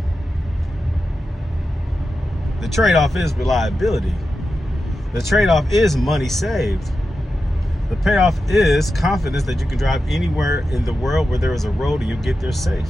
The trade-off is reliability. The trade-off is money saved. The payoff is confidence that you can drive anywhere in the world where there is a road and you get there safe.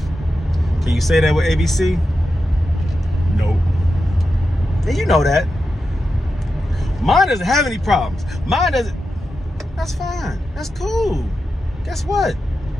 Can you say that with ABC? Nope. And you know that. Mine doesn't have any problems. Mine doesn't. That's fine. That's cool. Guess what?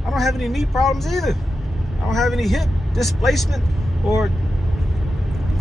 I don't have any knee problems either. I don't have any hip displacement or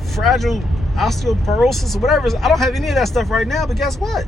fragile osteoporosis or whatever. I don't have any of that stuff right now, but guess what?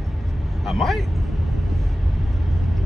I might.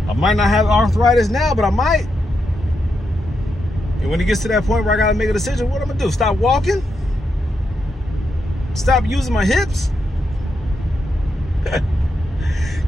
I might not have arthritis now, but I might. And when it gets to that point where I gotta make a decision, what I'm gonna do? Stop walking? Stop using my hips?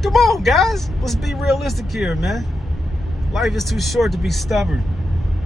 Come on, guys. Let's be realistic here, man. Life is too short to be stubborn.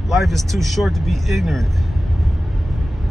Life is too short to be ignorant.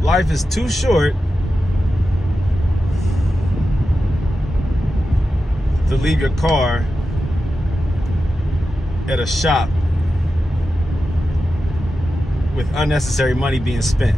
Life is too short to leave your car at a shop with unnecessary money being spent.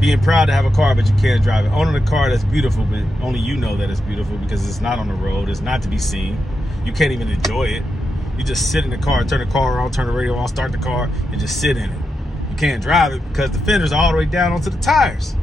Being proud to have a car, but you can't drive it. Owning a car that's beautiful, but only you know that it's beautiful because it's not on the road. It's not to be seen. You can't even enjoy it. You just sit in the car, turn the car on, turn the radio on, start the car, and just sit in it. You can't drive it because the fenders are all the way down onto the tires.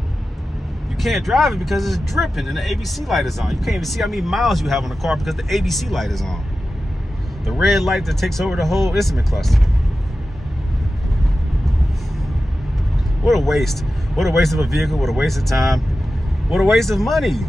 You can't drive it because it's dripping and the ABC light is on. You can't even see how many miles you have on the car because the ABC light is on. The red light that takes over the whole instrument cluster. What a waste. What a waste of a vehicle. What a waste of time. What a waste of money.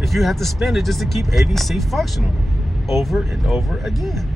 If you have to spend it just to keep ABC functional over and over again.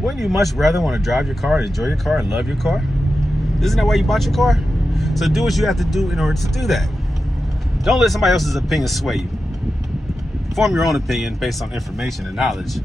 Wouldn't you much rather want to drive your car and enjoy your car and love your car? Isn't that why you bought your car? So do what you have to do in order to do that. Don't let somebody else's opinion sway you. Form your own opinion based on information and knowledge.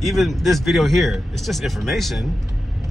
Even this video here, it's just information.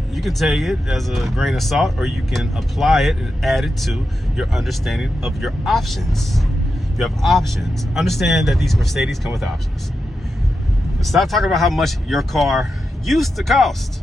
You can take it as a grain of salt, or you can apply it and add it to your understanding of your options. You have options. Understand that these Mercedes come with options. Stop talking about how much your car used to cost.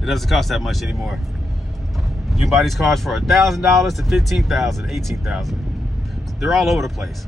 It doesn't cost that much anymore. You can buy these cars for $1,000 to $15,000, $18,000. They're all over the place.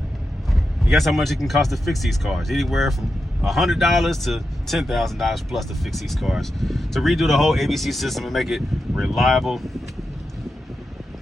You guess how much it can cost to fix these cars? Anywhere from $100 to $10,000 plus to fix these cars. To redo the whole ABC system and make it reliable.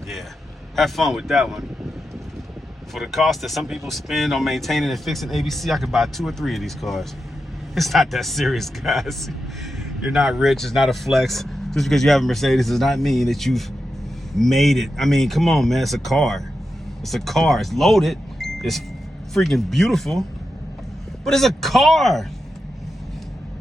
Yeah, have fun with that one. For the cost that some people spend on maintaining and fixing ABC, I could buy 2 or 3 of these cars. It's not that serious, guys. You're not rich, it's not a flex. Just because you have a Mercedes does not mean that you've made it. I mean, come on, man, it's a car. It's a car, it's loaded, it's freaking beautiful, but it's a car.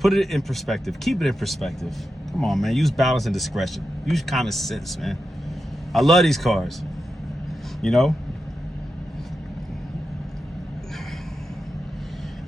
Put it in perspective, keep it in perspective. Come on, man, use balance and discretion. Use common sense, man. I love these cars, you know?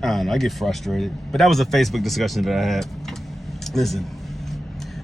I don't know, I get frustrated. But that was a Facebook discussion that I had. Listen,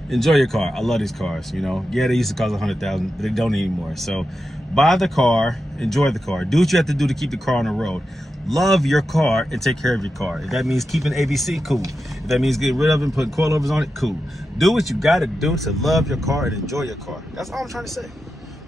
enjoy your car. I love these cars, you know? Yeah, they used to cost $100,000, but they don't anymore. So buy the car, enjoy the car. Do what you have to do to keep the car on the road. Love your car and take care of your car. If that means keeping ABC, cool. If that means getting rid of it and putting coilovers on it, cool. Do what you gotta do to love your car and enjoy your car. That's all I'm trying to say.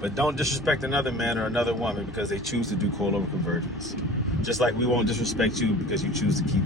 But don't disrespect another man or another woman because they choose to do coilover conversions. Just like we won't disrespect you because you choose to keep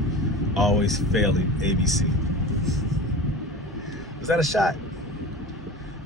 always failing ABC. Was that a shot?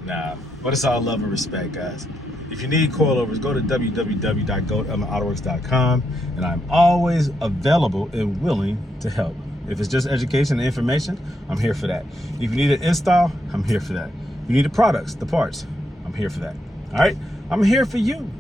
Nah, but it's all love and respect, guys. If you need coilovers, go to www.autoworks.com, and I'm always available and willing to help. If it's just education and information, I'm here for that. If you need an install, I'm here for that. If you need the products, the parts, I'm here for that. All right? I'm here for you.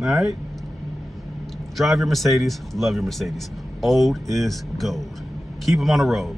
All right? Drive your Mercedes, love your Mercedes. Old is gold. Keep them on the road.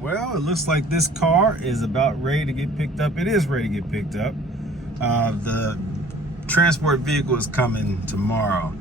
Well, it looks like this car is about ready to get picked up. It is ready to get picked up. The transport vehicle is coming tomorrow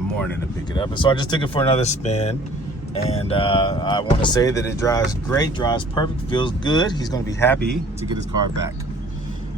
morning to pick it up. And so I just took it for another spin. And I want to say that it drives great, drives perfect, feels good. He's going to be happy to get his car back.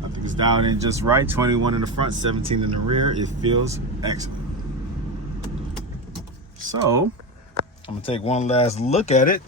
I think it's dialed in just right. 21 in the front, 17 in the rear. It feels excellent. So I'm going to take one last look at it.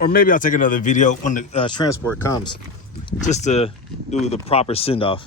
Or maybe I'll take another video when the transport comes, just to do the proper send-off.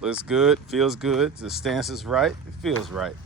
Looks good, feels good. The stance is right, it feels right.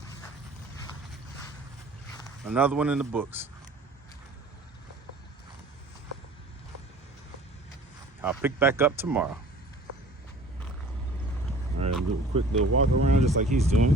Another one in the books. I'll pick back up tomorrow. All right, a quick little walk around just like he's doing.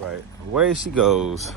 Right, away she goes.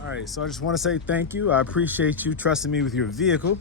All right, so I just want to say thank you. I appreciate you trusting me with your vehicle.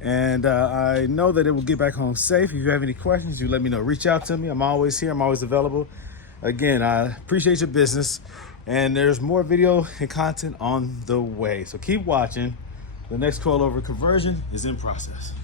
And I know that it will get back home safe. If you have any questions, you let me know. Reach out to me. I'm always here. I'm always available. Again, I appreciate your business. And there's more video and content on the way. So keep watching. The next coilover conversion is in process.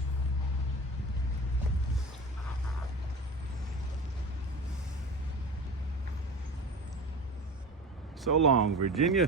So long, Virginia.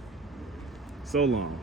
So long.